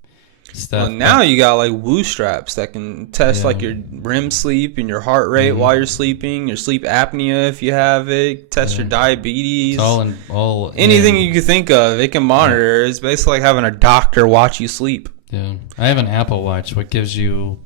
stuff. Well, now you got like Woo straps that can test like your REM sleep and your heart rate while you're sleeping, your sleep apnea if you have it, test your diabetes. It's all anything you can think of, it can monitor. It's basically like having a doctor watch you sleep. Yeah, I have an Apple Watch. What gives you?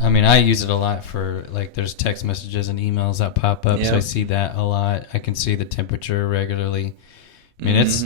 I mean, I use it a lot for like there's text messages and emails that pop up, so I see that a lot. I can see the temperature regularly. I mean, it's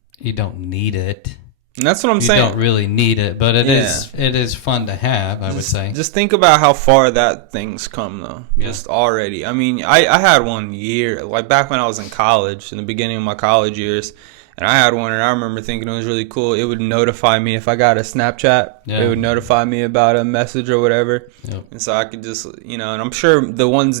you don't need it. And that's what I'm saying. You don't really need it, but it is fun to have, I would say. Just think about how far that thing's come, though. Yeah. Just already. I mean, I had one year, like back when I was in college, in the beginning of my college years, and I had one, and I remember thinking it was really cool. It would notify me if I got a Snapchat. Yeah. It would notify me about a message or whatever. Yep. And so I could just, and I'm sure the ones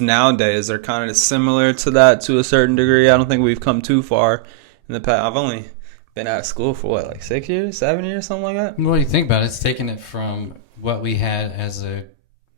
nowadays are kind of similar to that to a certain degree. I don't think we've come too far in the past. I've only been out of school for what, like 6 years, 7 years, something like that? Well, you think about it, it's taking it from what we had as a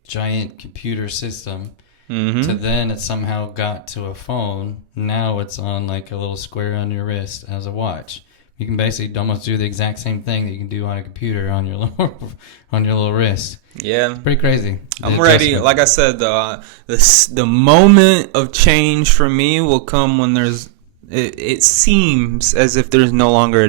giant computer system to then it somehow got to a phone. Now it's on like a little square on your wrist as a watch. You can basically almost do the exact same thing that you can do on a computer on your little wrist. Yeah, it's pretty crazy. I'm ready. Like I said, the moment of change for me will come when there's. It seems as if there's no longer a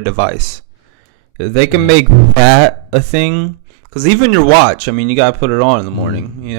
device. They can make that a thing. Because even your watch, I mean, you got to put it on in the morning,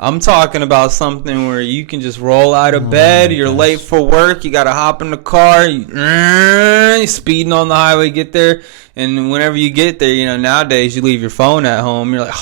I'm talking about something where you can just roll out of bed. You're late for work. You got to hop in the car. You're speeding on the highway, get there. And whenever you get there, nowadays you leave your phone at home. You're like,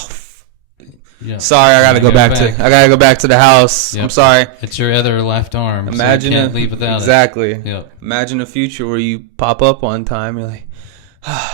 sorry, I gotta go back to the house. Yep. I'm sorry. It's your other left arm. Imagine so you can't leave without exactly. it. Yep. Imagine a future where you pop up on time. You're like,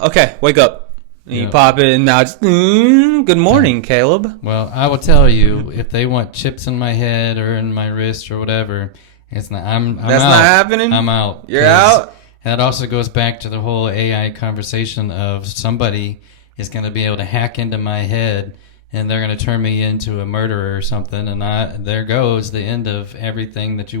okay, wake up. And you pop it, and now it's good morning, Caleb. Well, I will tell you, if they want chips in my head or in my wrist or whatever, it's not. I'm That's out. not happening. I'm out. You're out. That also goes back to the whole AI conversation of somebody is going to be able to hack into my head. And they're going to turn me into a murderer or something, and there goes the end of everything that you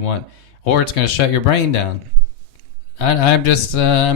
want. Or it's going to shut your brain down. I'm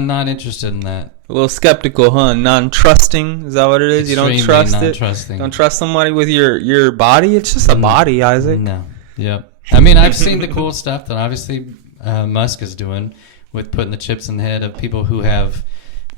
not interested in that. A little skeptical, huh? Non-trusting, is that what it is? Extremely you don't trust non-trusting. it? Don't trust somebody with your body? It's just a body, Isaac. No. Yep. I mean, I've seen the cool stuff that obviously Musk is doing with putting the chips in the head of people who have,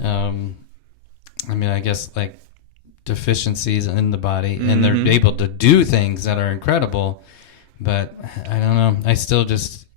I guess, like, deficiencies in the body, and they're able to do things that are incredible, but I don't know, I still just,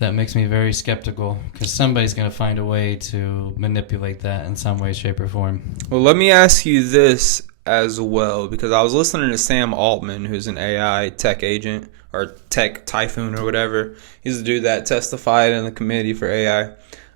that makes me very skeptical because somebody's going to find a way to manipulate that in some way, shape, or form. Well, let me ask you this as well, because I was listening to Sam Altman, who's an AI tech agent or tech typhoon or whatever. He's the dude that testified in the committee for AI.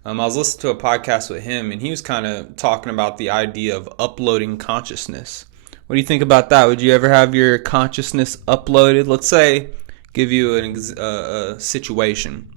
I was listening to a podcast with him, and he was kind of talking about the idea of uploading consciousness. What do you think about that? Would you ever have your consciousness uploaded? Let's say Give you a situation.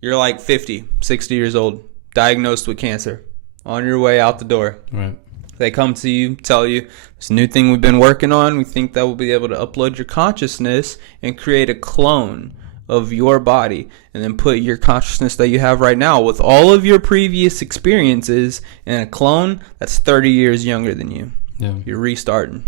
You're like 50, 60 years old, diagnosed with cancer, on your way out the door. Right. They come to you, tell you, this new thing we've been working on, we think that we'll be able to upload your consciousness and create a clone of your body, and then put your consciousness that you have right now with all of your previous experiences in a clone that's 30 years younger than you. Yeah. You're restarting.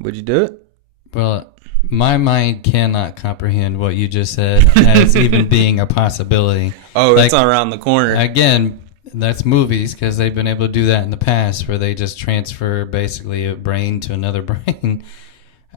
Would you do it? Well, my mind cannot comprehend what you just said as even being a possibility. Oh, it's around the corner. Again, that's movies, because they've been able to do that in the past, where they just transfer basically a brain to another brain.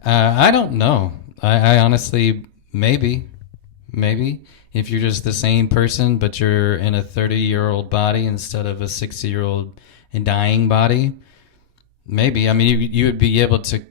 I don't know. I honestly, maybe if you're just the same person, but you're in a 30-year-old body instead of a 60-year-old dying body, maybe. I mean, you would be able to.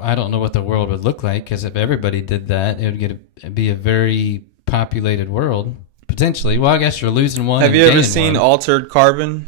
I don't know what the world would look like, because if everybody did that, it would be a very populated world, potentially. Well, I guess you're losing one. Have you ever seen Altered Carbon?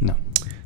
No.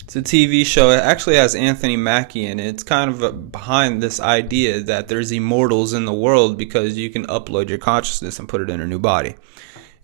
It's a TV show. It actually has Anthony Mackie in it. It's kind of behind this idea that there's immortals in the world because you can upload your consciousness and put it in a new body.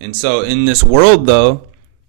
And so in this world, though,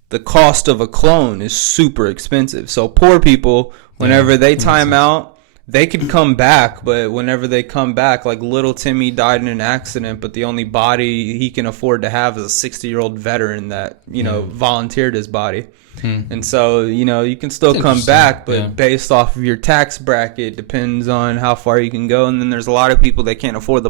the cost of a clone is super expensive. So poor people, whenever they time out, they could come back, but whenever they come back, like little Timmy died in an accident, but the only body he can afford to have is a 60-year-old veteran that, volunteered his body. And so, you can still come back, but based off of your tax bracket, depends on how far you can go. And then there's a lot of people that can't afford the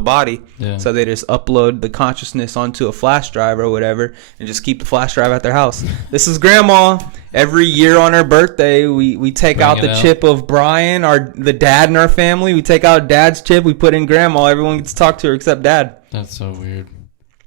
body. So they just upload the consciousness onto a flash drive or whatever and just keep the flash drive at their house. This is Grandma. Every year on her birthday, we take out the chip of Brian, the dad in our family. We take out Dad's chip. We put in Grandma. Everyone gets to talk to her except Dad. That's so weird.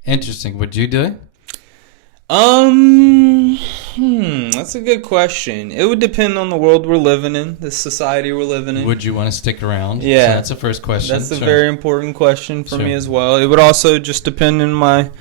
Interesting. Would you do it? That's a good question. It would depend on the world we're living in, the society we're living in. Would you want to stick around? Yeah. So that's the first question. That's a very important question for me as well. It would also just depend on my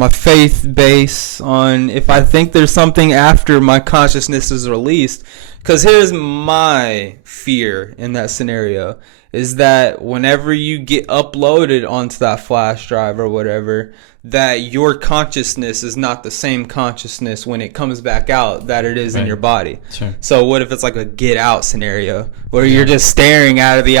faith base, on if I think there's something after my consciousness is released. Because here's my fear in that scenario, is that whenever you get uploaded onto that flash drive or whatever, that your consciousness is not the same consciousness when it comes back out that it is in your body. So what if it's like a Get Out scenario where you're just staring out of the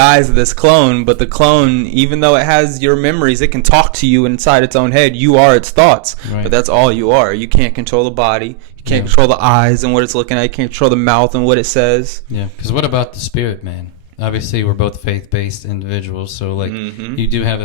eyes of this clone, but the clone, even though it has your memories, it can talk to you inside its own head. You are its thoughts, but that's all you are. You can't control the body. You can't control the eyes and what it's looking at. You can't control the mouth and what it says. Yeah, because what about the spirit, man? Obviously, we're both faith-based individuals, so like you do have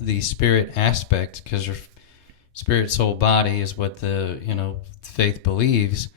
the spirit aspect, because your spirit, soul, body is what the faith believes.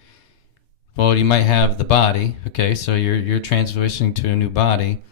Well, you might have the body, okay, so you're transitioning to a new body.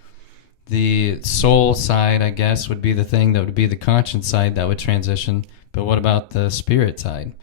The soul side, I guess, would be the thing that would be the conscience side that would transition. But what about the spirit side?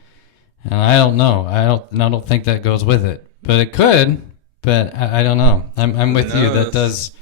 And I don't know. I don't think that goes with it, but it could. But I don't know. I'm with you. That does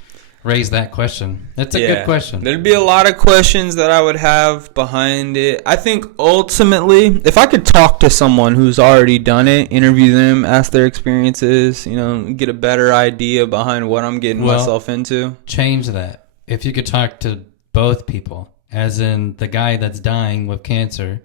raise that question. That's a good question. There'd be a lot of questions that I would have behind it. I think ultimately, if I could talk to someone who's already done it, interview them, ask their experiences, get a better idea behind what I'm getting myself into. Change that. If you could talk to both people, as in the guy that's dying with cancer,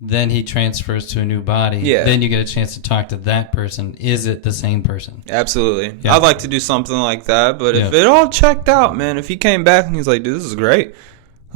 then he transfers to a new body. Yeah. Then you get a chance to talk to that person. Is it the same person? Absolutely. Yeah. I'd like to do something like that. But if it all checked out, man, if he came back and he's like, dude, this is great.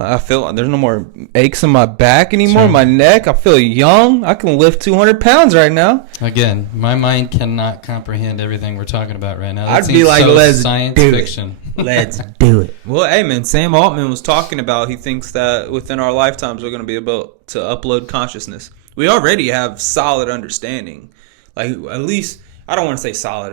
I feel like there's no more aches in my back anymore, my neck. I feel young. I can lift 200 pounds right now. Again, my mind cannot comprehend everything we're talking about right now. I'd be like, let's science do fiction. It. Let's do it. Well, hey, man, Sam Altman was talking about, he thinks that within our lifetimes we're going to be able to upload consciousness. We already have solid understanding. Like, at least, I don't want to say solid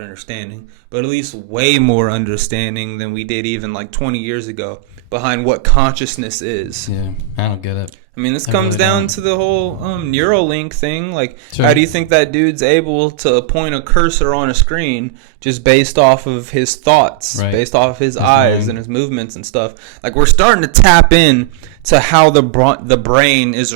understanding, but at least way more understanding than we did even like 20 years ago behind what consciousness is. Yeah, I don't get it. I mean, this comes down to the whole Neuralink thing. Like, how do you think that dude's able to point a cursor on a screen just based off of his thoughts, based off of his eyes and his movements and stuff? Like, we're starting to tap in to how the brain is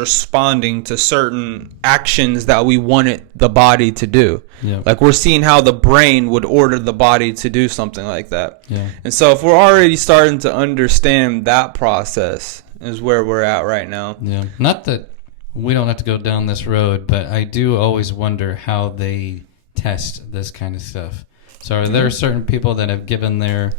responding to certain actions that we wanted the body to do. Yeah. Like, we're seeing how the brain would order the body to do something like that. Yeah. And so if we're already starting to understand that process, is where we're at right now. Yeah. Not that we don't have to go down this road, but I do always wonder how they test this kind of stuff. So are there certain people that have given their,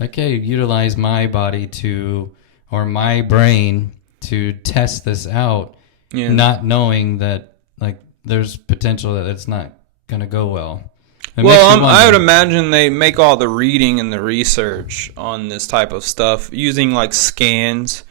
like, hey, utilize my body to, or my brain to test this out, not knowing that, like, there's potential that it's not going to go well? Well, I would imagine they make all the reading and the research on this type of stuff using like scans,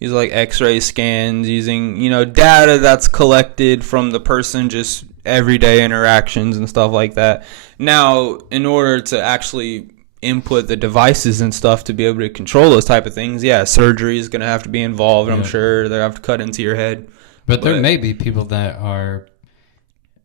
like X-ray scans, using data that's collected from the person, just everyday interactions and stuff like that. Now, in order to actually input the devices and stuff to be able to control those type of things, surgery is going to have to be involved. I'm sure they have to cut into your head. But there may be people that are,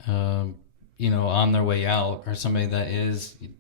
on their way out, or somebody that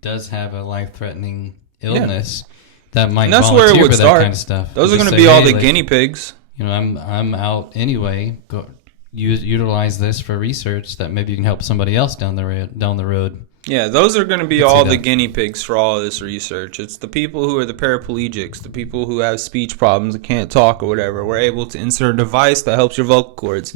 does have a life-threatening illness that might volunteer for that kind of stuff. Those are going to be all the guinea pigs. I'm out anyway. Go utilize this for research that maybe you can help somebody else down the road. Yeah, those are going to be all the guinea pigs for all of this research. It's the people who are the paraplegics, the people who have speech problems and can't talk or whatever. We're able to insert a device that helps your vocal cords.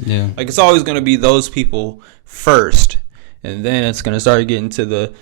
Yeah. Like, it's always going to be those people first. And then it's going to start getting to the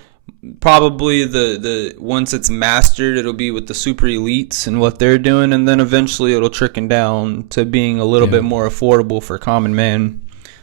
once it's mastered, it'll be with the super elites and what they're doing. And then eventually it'll trickle down to being a little bit more affordable for common man.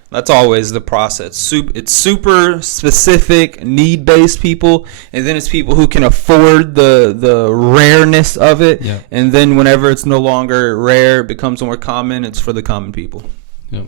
That's always the process. It's super specific, need-based people, and then it's people who can afford the rareness of it. Yeah. And then whenever it's no longer rare, it becomes more common, it's for the common people. Yep.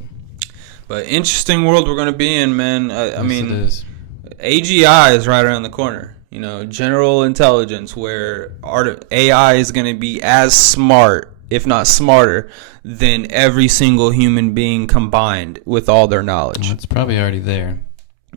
But interesting world we're going to be in, man. I mean, it is. AGI is right around the corner. General intelligence, where AI is going to be as smart, if not smarter, than every single human being combined with all their knowledge. It's probably already there.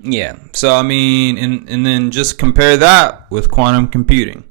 Yeah. So, I mean, and then just compare that with quantum computing.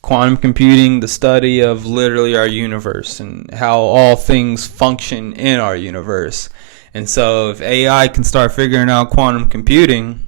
Quantum computing, the study of literally our universe and how all things function in our universe. And so if AI can start figuring out quantum computing,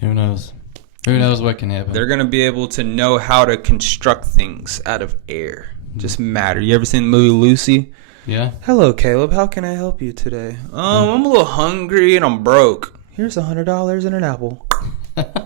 who knows? Who knows what can happen? They're going to be able to know how to construct things out of air. Just matter. You ever seen the movie Lucy? Yeah. Hello, Caleb. How can I help you today? I'm a little hungry and I'm broke. Here's $100 and an apple.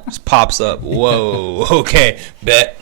Just pops up. Whoa. Okay. Bet.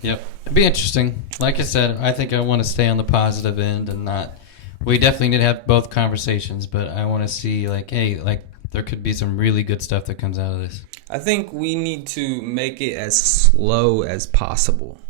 Yep. It'd be interesting. Like I said, I think I want to stay on the positive end and not. We definitely need to have both conversations, but I want to see, like, hey, like, there could be some really good stuff that comes out of this. I think we need to make it as slow as possible.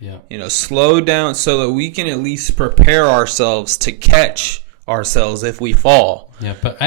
Yeah. Slow down so that we can at least prepare ourselves to catch ourselves if we fall. Yeah, but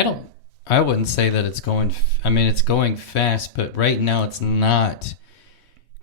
I wouldn't say that it's going, it's going fast, but right now it's not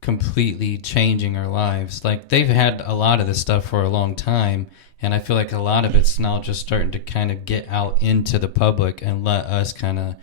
completely changing our lives. Like, they've had a lot of this stuff for a long time, and I feel like a lot of it's now just starting to kind of get out into the public and let us kind of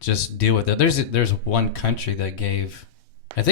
just deal with it. There's one country that gave, it's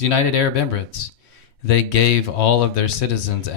United Arab Emirates. They gave all of their citizens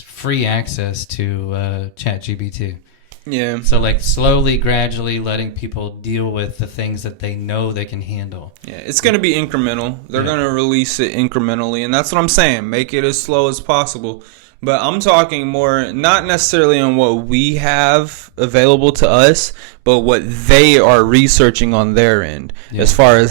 free access to ChatGPT. Yeah. So, like, slowly, gradually letting people deal with the things that they know they can handle. Yeah, it's going to be incremental. They're going to release it incrementally, and that's what I'm saying. Make it as slow as possible. But I'm talking more, not necessarily on what we have available to us, but what they are researching on their end, as far as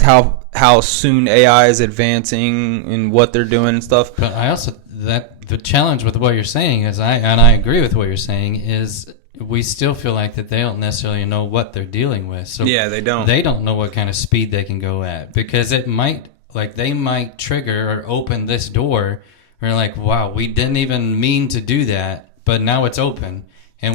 how soon AI is advancing and what they're doing and stuff. But I also, the challenge with what you're saying is, I agree with what you're saying, is we still feel like that they don't necessarily know what they're dealing with. So yeah, they don't. They don't know what kind of speed they can go at, because it might, like, they might trigger or open this door. We're like, wow, we didn't even mean to do that, but now it's open, and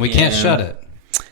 we can't shut it.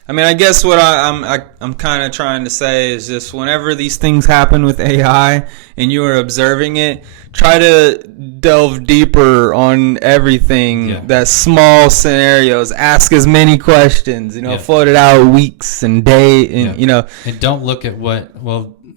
I mean, I guess what I'm kind of trying to say is just whenever these things happen with AI and you are observing it, try to delve deeper on everything. Yeah. That small scenarios, ask as many questions, float it out weeks and days, And don't look at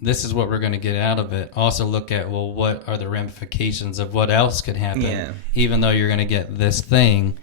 this is what we're going to get out of it. Also look at, what are the ramifications of what else could happen? Yeah. Even though you're going to get this thing,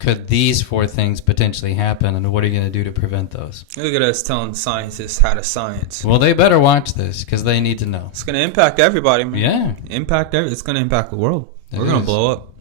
could these 4 things potentially happen, and what are you going to do to prevent those? Look at us telling scientists how to science. Well, they better watch this, because they need to know. It's going to impact everybody, man. Yeah. It's going to impact the world. We're going to blow up.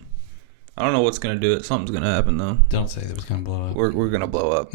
I don't know what's gonna do it. Something's gonna happen though. Don't say that was gonna blow up. We're gonna blow up.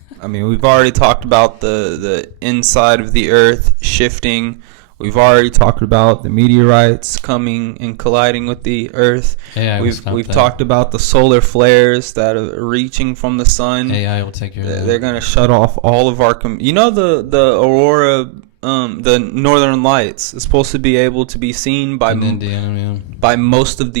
I mean, we've already talked about the inside of the Earth shifting. We've already talked about the meteorites coming and colliding with the Earth. We've talked about the solar flares that are reaching from the sun. AI will take care of that. They're gonna shut off all of our. The aurora, the northern lights is supposed to be able to be seen by Indiana, by most of the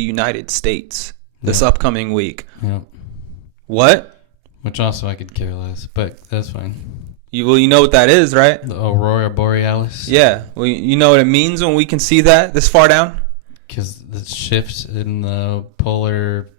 United States this upcoming week. Yep. What? Which also I could care less, but that's fine. You know what that is, right? The Aurora Borealis? Yeah. Well, you know what it means when we can see that this far down? Because the shifts in the polar...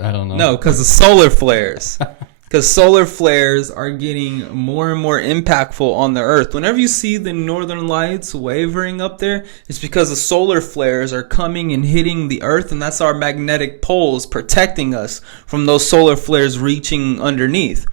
I don't know. No, because the solar flares. Because solar flares are getting more and more impactful on the Earth. Whenever you see the northern lights wavering up there, it's because the solar flares are coming and hitting the Earth, and that's our magnetic poles protecting us from those solar flares reaching underneath.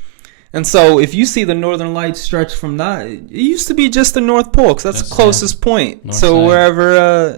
And so if you see the northern lights stretch from that, it used to be just the North Pole, because that's the closest point. North so side. wherever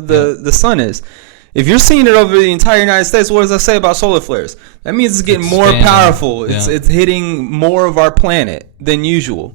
the sun is. If you're seeing it over the entire United States, what does that say about solar flares? That means it's getting more powerful. It's hitting more of our planet than usual.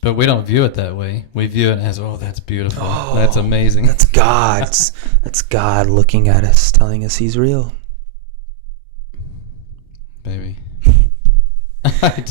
But we don't view it that way. We view it as, oh, that's beautiful. Oh, that's amazing. That's God. That's God looking at us, telling us He's real. Baby.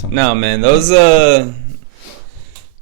No, man. Those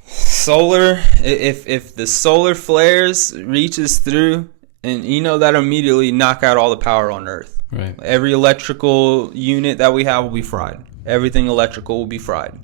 solar. If the solar flares reaches through. And that'll immediately knock out all the power on Earth. Right. Every electrical unit that we have will be fried. Everything electrical will be fried.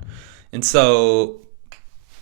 And so,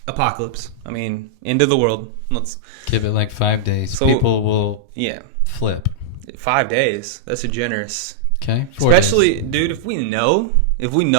apocalypse. I mean, end of the world. Let's give it like 5 days. So, people will flip. 5 days. That's a generous. Okay. 4 Especially, days. Dude, if we know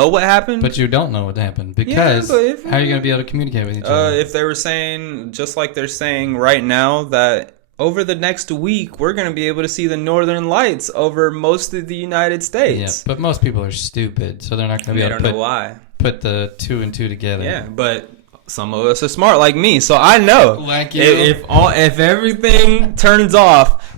what happened. But you don't know what happened because how are you going to be able to communicate with each other? If they were saying, just like they're saying right now, that over the next week, we're going to be able to see the northern lights over most of the United States. Yeah, but most people are stupid, so they're not going to be able to put the 2 and 2 together. Yeah, but some of us are smart like me, so I know. Like you. If everything turns off,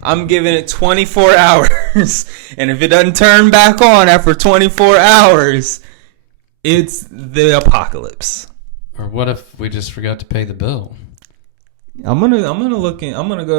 I'm giving it 24 hours. And if it doesn't turn back on after 24 hours, it's the apocalypse. Or what if we just forgot to pay the bill? I'm gonna go to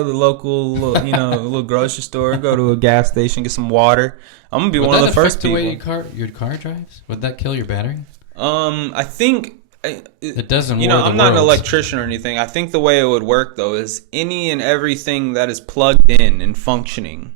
the local little grocery store, go to a gas station, get some water. I'm gonna be one of the first people. Would that affect the way your car drives? Would that kill your battery? I think it doesn't. I'm not an electrician or anything. I think the way it would work though is any and everything that is plugged in and functioning,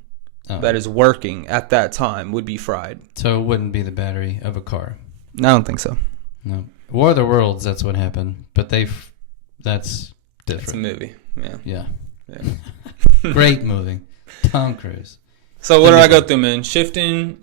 that is working at that time, would be fried. So it wouldn't be the battery of a car. I don't think so. No. War of the Worlds. That's what happened. But that's different. It's a movie. Yeah. Great movie. Tom Cruise. So what do I go through, man? Shifting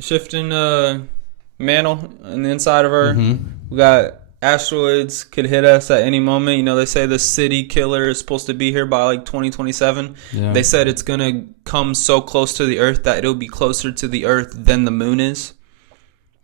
mantle on the inside of Earth. Mm-hmm. We got asteroids could hit us at any moment. They say the city killer is supposed to be here by like 2027. Yeah. They said it's going to come so close to the Earth that it'll be closer to the Earth than the moon is.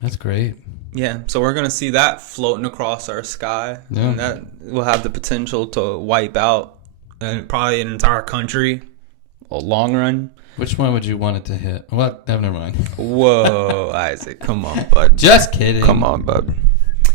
That's great. Yeah, so we're going to see that floating across our sky. Yeah. And that will have the potential to wipe out probably an entire country a long run. Which one would you want it to hit? What? Never mind. Whoa, Isaac. Come on, bud. Just kidding. Come on, bud.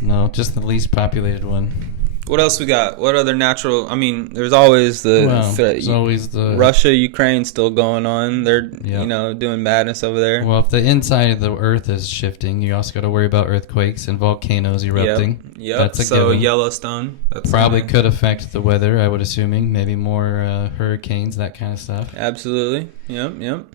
No, just the least populated one. What else we got? What other natural... I mean, there's always the... There's always the... Russia, Ukraine still going on. They're, doing madness over there. Well, if the inside of the Earth is shifting, you also got to worry about earthquakes and volcanoes erupting. Yep. That's a so given. Yellowstone. That's probably could affect the weather, I would assuming. Maybe more hurricanes, that kind of stuff. Absolutely. Yep.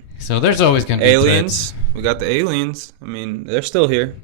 So there's always going to be aliens. threats. We got the aliens. I mean, they're still here.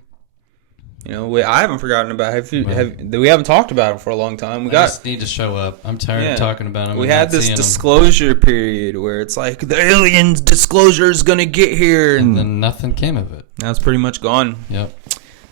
I haven't forgotten about it. We haven't talked about them for a long time. We just need to show up. I'm tired of talking about them. We had this disclosure period where it's like the aliens disclosure is gonna get here, and then nothing came of it. Now it's pretty much gone. Yep.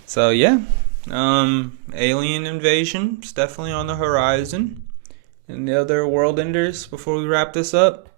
So alien invasion is definitely on the horizon. And the other world enders before we wrap this up?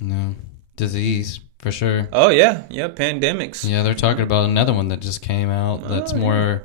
No, disease. For sure. Oh, yeah. Yeah, pandemics. Yeah, they're talking about another one that just came out that's more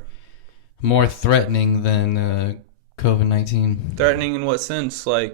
threatening than COVID-19. Threatening in what sense? I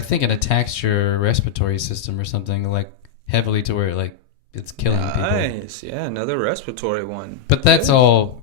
think it attacks your respiratory system or something, heavily to where it, it's killing people. Nice. Yeah, another respiratory one. But that's Good. all.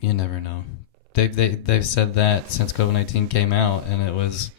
You never know. They've said that since COVID-19 came out, and it was.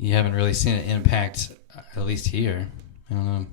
You haven't really seen it impact, at least here. I don't know.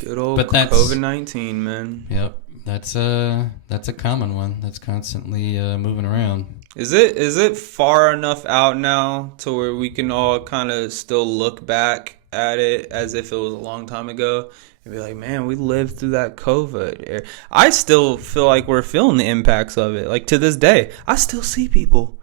Good old But that's- COVID-19, man. Yep, that's a common one that's constantly moving around. Is it far enough out now to where we can all kind of still look back at it as if it was a long time ago and be like, man, we lived through that COVID era. I still feel like we're feeling the impacts of it. Like to this day, I still see people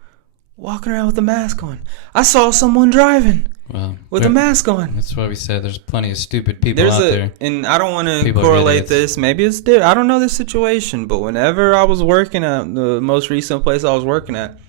walking around with a mask on. I saw someone driving Well, with a mask on. That's why we said there's plenty of stupid people There's out there. and I don't want to People are correlate idiots. this. Maybe it's different. I don't know the situation, but whenever I was working at the most recent place I was working at,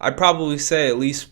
I'd probably say at least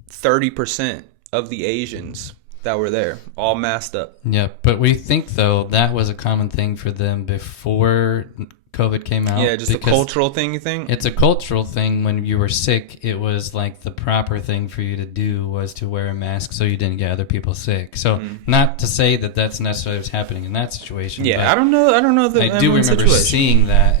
30% of the Asians that were there all masked up. Yeah, but we think though that was a common thing for them before COVID came out. Yeah, just a because cultural thing, you think? It's a cultural thing. When you were sick, it was like the proper thing for you to do was to wear a mask so you didn't get other people sick. So not to say that that's necessarily what's happening in that situation. Yeah, but I don't know. I don't know the I do remember situation. seeing that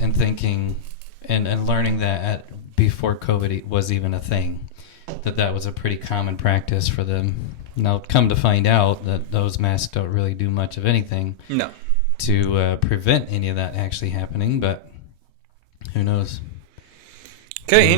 and thinking and learning that before COVID was even a thing, that was a pretty common practice for them. Now, come to find out that those masks don't really do much of anything No. to prevent any of that actually happening, but who knows? Okay. Yeah,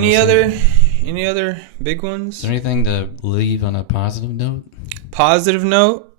Any other big Is ones? there anything to leave on a positive note? Positive note.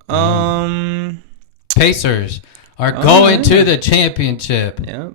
Pacers are Oh, going yeah. to the championship. Yeah.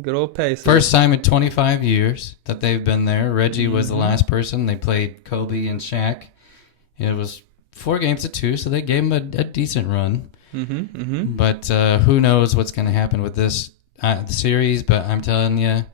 Good old Pacers. First time in 25 years that they've been there. Reggie was the last person. They played Kobe and Shaq. It was 4 games to 2, so they gave him a decent run. But who knows what's going to happen with this series, but I'm telling you,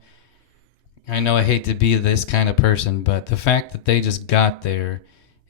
I know I hate to be this kind of person, but the fact that they just got there,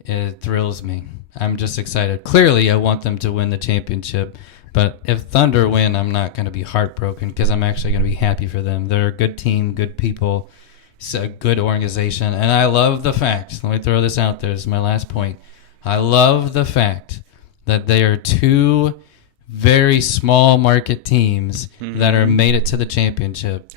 it thrills me. I'm just excited. Clearly, I want them to win the championship, but if Thunder win, I'm not going to be heartbroken because I'm actually going to be happy for them. They're a good team, good people, it's a good organization, and I love the fact, let me throw this out there, this is my last point. I love the fact that they are 2 very small market teams that are made it to the championship.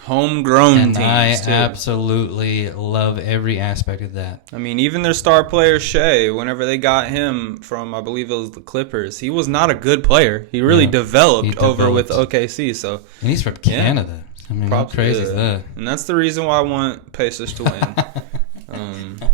Homegrown And teams, I too. absolutely love every aspect of that. I mean, even their star player, Shea, whenever they got him from, I believe it was the Clippers, he was not a good player. He really developed over with OKC. So, And he's from Canada. I mean, how crazy is that? And that's the reason why I want Pacers to win.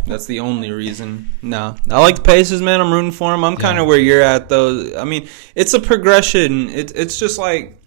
That's the only reason. No, I like the Pacers, man. I'm rooting for them. I'm kind of where you're at, though. I mean, it's a progression. It's just like,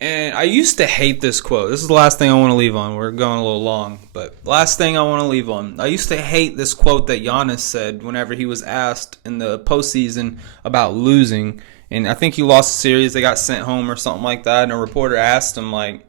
and I used to hate this quote. This is the last thing I want to leave on. We're going a little long, but last thing I want to leave on. I used to hate this quote that Giannis said whenever he was asked in the postseason about losing. And I think he lost the series. They got sent home or something like that. And a reporter asked him, like,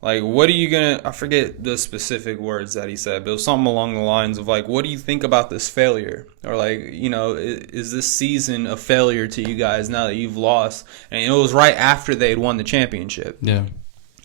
what are you going to – I forget the specific words that he said, but it was something along the lines of, like, what do you think about this failure? Or, like, you know, is this season a failure to you guys now that you've lost? And it was right after they had won the championship. Yeah.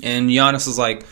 And Giannis was like,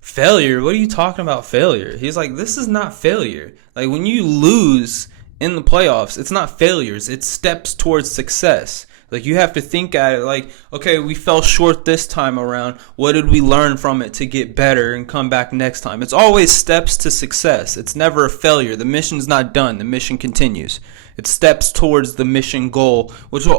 failure? What are you talking about failure? He's like, this is not failure. Like, when you lose in the playoffs, it's not failures. It's steps towards success. Like, you have to think at it like, okay, we fell short this time around. What did we learn from it to get better and come back next time? It's always steps to success. It's never a failure. The mission's not done. The mission continues. It's steps towards the mission goal, which will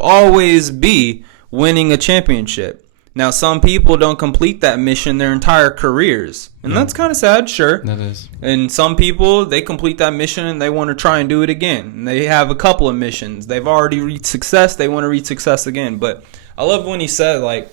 always be winning a championship. Now, some people don't complete that mission their entire careers, and that's kind of sad, sure. That is. And some people, they complete that mission and they want to try and do it again. And they have a couple of missions. They've already reached success. They want to reach success again. But I love when he said, like,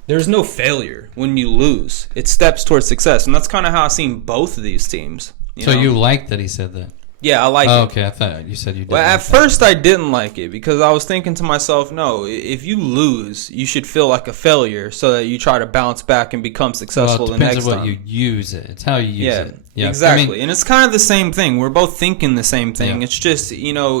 there's no failure when you lose. It steps towards success. And that's kind of how I've seen both of these teams. So know? you like that he said that? Yeah, I like it. Okay, I thought you said you did. Well, at first I didn't like it because I was thinking to myself, no, if you lose, you should feel like a failure so that you try to bounce back and become successful the next time. Depends on what you use it. It's how you use it. Yeah, exactly. I mean, and it's kind of the same thing. We're both thinking the same thing. Yeah. It's just, you know,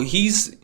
he's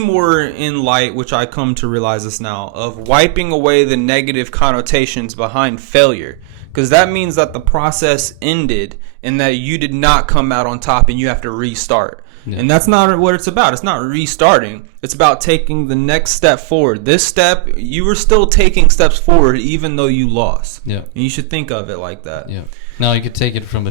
more in light, which I come to realize this now, of wiping away the negative connotations behind failure. Because that means that the process ended and that you did not come out on top and you have to restart. Yeah. And that's not what it's about. It's not restarting. It's about taking the next step forward. This step, you were still taking steps forward even though you lost. Yeah. And you should think of it like that. Yeah. Now you could take it from a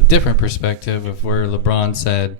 different perspective of where LeBron said,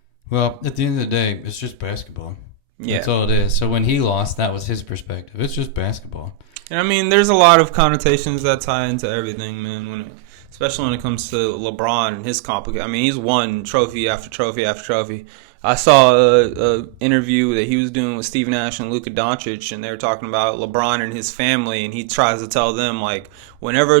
well, at the end of the day, it's just basketball. Yeah. That's all it is. So when he lost, that was his perspective. It's just basketball. And I mean, there's a lot of connotations that tie into everything, man. Especially when it comes to LeBron and his complicated. I mean, he's won trophy after trophy after trophy. I saw a interview that he was doing with Steve Nash and Luka Doncic, and they were talking about LeBron and his family, and he tries to tell them, like, whenever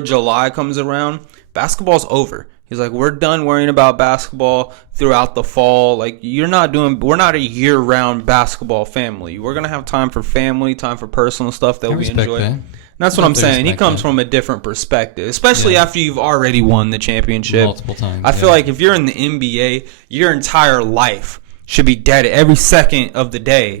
July comes around, basketball's over. He's like, we're done worrying about basketball throughout the fall. Like, we're not a year-round basketball family. We're going to have time for family, time for personal stuff that we enjoy. That. That's what I'm saying. He comes from a different perspective, especially after you've already won the championship. Multiple times. I feel like if you're in the NBA, your entire life should be dedicated. Every second of the day,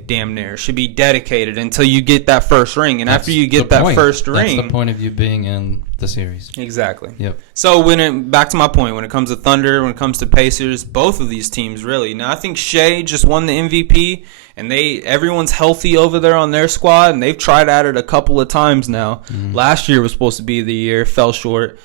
damn near, should be dedicated until you get that first ring. And after you get that first ring... That's the point of you being in the series. Exactly. Yep. So back to my point, when it comes to Thunder, when it comes to Pacers, both of these teams really. Now, I think Shea just won the MVP, and everyone's healthy over there on their squad, and they've tried at it a couple of times now. Mm-hmm. Last year was supposed to be the year, fell short.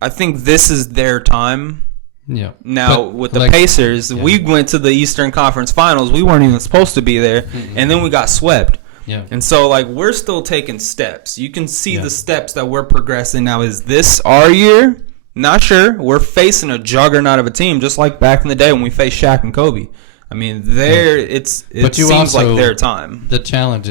I think this is their time. Yeah. Now, with the Pacers, we went to the Eastern Conference Finals. We weren't even supposed to be there, and then we got swept. Yeah. And so, like, we're still taking steps. You can see the steps that we're progressing. Now, is this our year? Not sure. We're facing a juggernaut of a team, just like back in the day when we faced Shaq and Kobe. I mean, it seems like their time. The challenge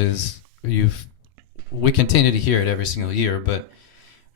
is we continue to hear it every single year, but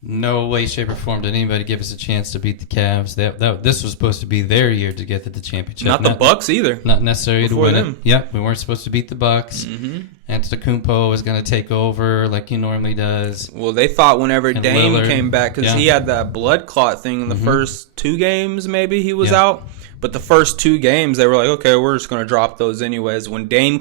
no way, shape, or form did anybody give us a chance to beat the Cavs. This was supposed to be their year to get to the championship. Not the Bucks either. Not necessarily Before to win them. it. Yeah, we weren't supposed to beat the Bucks. Mm-hmm. Antetokounmpo was going to take over like he normally does. Well, they thought whenever Dame Lillard came back, because he had that blood clot thing in the first 2 games, maybe he was out. But the first 2 games, they were like, okay, we're just going to drop those anyways. When Dame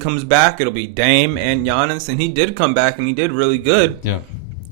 comes back, it'll be Dame and Giannis. And he did come back, and he did really good. Yeah.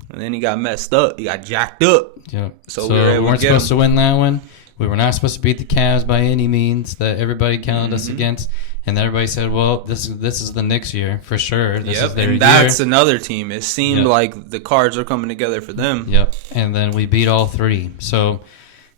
And then he got messed up. He got jacked up. Yeah. So we weren't supposed to win that one. We were not supposed to beat the Cavs by any means that everybody counted us against. And everybody said, well, this is the Knicks' year for sure. This is their and that's another team. It seemed like the cards are coming together for them. Yep. And then we beat all 3. So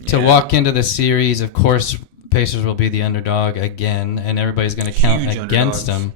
to walk into the series, of course, Pacers will be the underdog again, and everybody's going to count against them.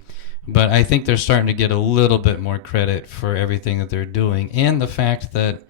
But I think they're starting to get a little bit more credit for everything that they're doing, and the fact that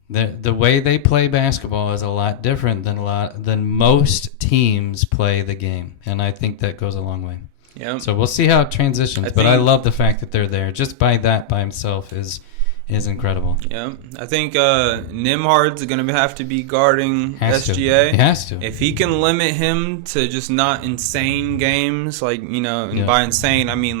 the way they play basketball is a lot different than most teams play the game, and I think that goes a long way. Yeah. So we'll see how it transitions, but I love the fact that they're there. Just by himself is incredible. Yeah, I think Nimhard's going to have to be guarding SGA. He has to. If he can limit him to just not insane games, like, and by insane, I mean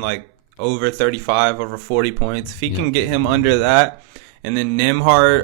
like over 35, over 40 points. If he can get him under that, and then Neesmith's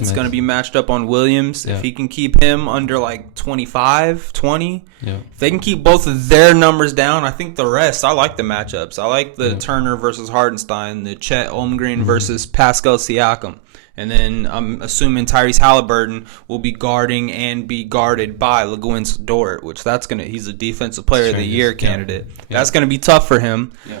going to be matched up on Williams. Yeah. If he can keep him under like 25, 20, if they can keep both of their numbers down, I think the rest, I like the matchups. I like the Turner versus Hardenstein, the Chet Holmgren versus Pascal Siakam. And then I'm assuming Tyrese Halliburton will be guarding and be guarded by LeGuin Dort, which he's a defensive player of the year candidate. Yeah. That's going to be tough for him. Yeah.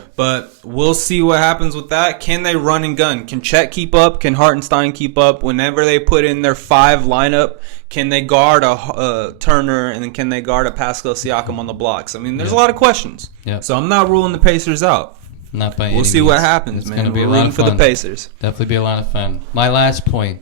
But we'll see what happens with that. Can they run and gun? Can Chet keep up? Can Hartenstein keep up? Whenever they put in their 5 lineup, can they guard a Turner, and then can they guard a Pascal Siakam on the blocks? I mean, there's a lot of questions. Yeah. So I'm not ruling the Pacers out. Not by any We'll see means. what happens, it's man. We're rooting for the Pacers. Definitely be a lot of fun. My last point.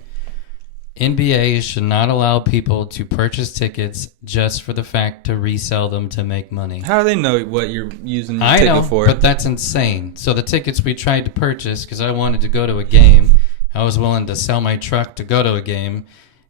NBA should not allow people to purchase tickets just for the fact to resell them to make money. How do they know what you're using your ticket for? But that's insane. So the tickets we tried to purchase, because I wanted to go to a game, I was willing to sell my truck to go to a game.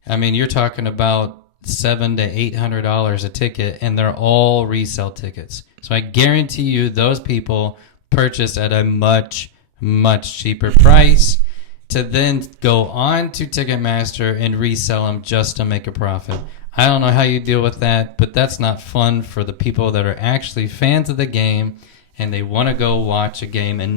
I mean, you're talking about $700 to $800 a ticket, and they're all resale tickets. So I guarantee you those people purchased at a much, much cheaper price to then go on to Ticketmaster and resell them just to make a profit. I don't know how you deal with that, but that's not fun for the people that are actually fans of the game and they want to go watch a game and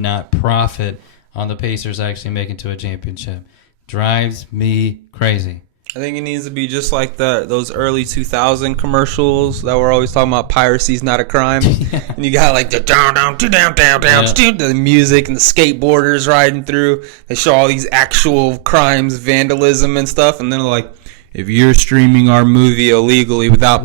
not profit on the Pacers actually making to a championship. Drives me crazy. I think it needs to be just like those early 2000 commercials that were always talking about piracy's not a crime. And you got like the down, the music and the skateboarders riding through. They show all these actual crimes, vandalism and stuff. And then they're like, if you're streaming our movie illegally without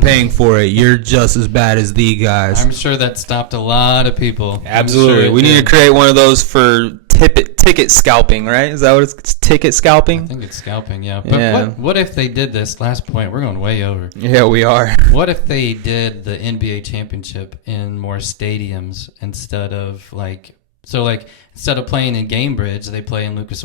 paying for it, you're just as bad as the guys. I'm sure that stopped a lot of people. Absolutely. Sure we need to create one of those for ticket scalping, right? Is that what it's ticket scalping? I think it's scalping, yeah. But what if they did this? Last point, we're going way over. Yeah, we are. What if they did the NBA championship in more stadiums instead of instead of playing in Gamebridge, they play in Lucas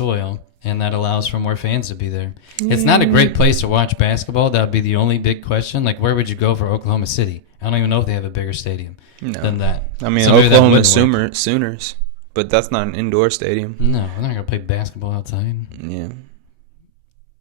Oil, and that allows for more fans to be there. It's not a great place to watch basketball. That would be the only big question. Like, where would you go for Oklahoma City? I don't even know if they have a bigger stadium than that. I mean, so Oklahoma Sooners, but that's not an indoor stadium. No, they're not going to play basketball outside. Yeah.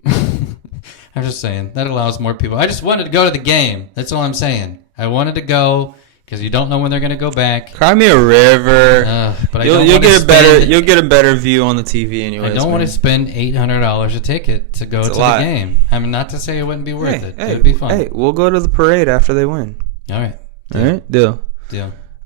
I'm just saying, that allows more people. I just wanted to go to the game. That's all I'm saying. I wanted to go because you don't know when they're going to go back. Cry me a river. But you'll get a better view on the TV anyway. I don't want to spend $800 a ticket to go to the game. I mean, not to say it wouldn't be worth it. It would be fun. Hey, we'll go to the parade after they win. All right. All right. Deal.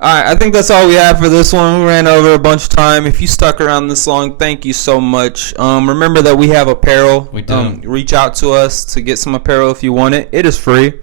All right, I think that's all we have for this one. We ran over a bunch of time. If you stuck around this long, thank you so much. Remember that we have apparel. We do. Reach out to us to get some apparel if you want it. It is free.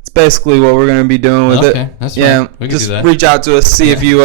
It's basically what we're going to be doing with it. Okay, that's fine. We can just do that. Reach out to us, see if you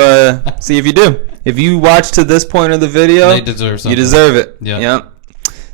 do. If you watch to this point of the video, they deserve something. You deserve it. Yeah.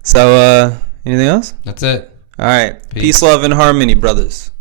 So, anything else? That's it. All right. Peace, love, and harmony, brothers.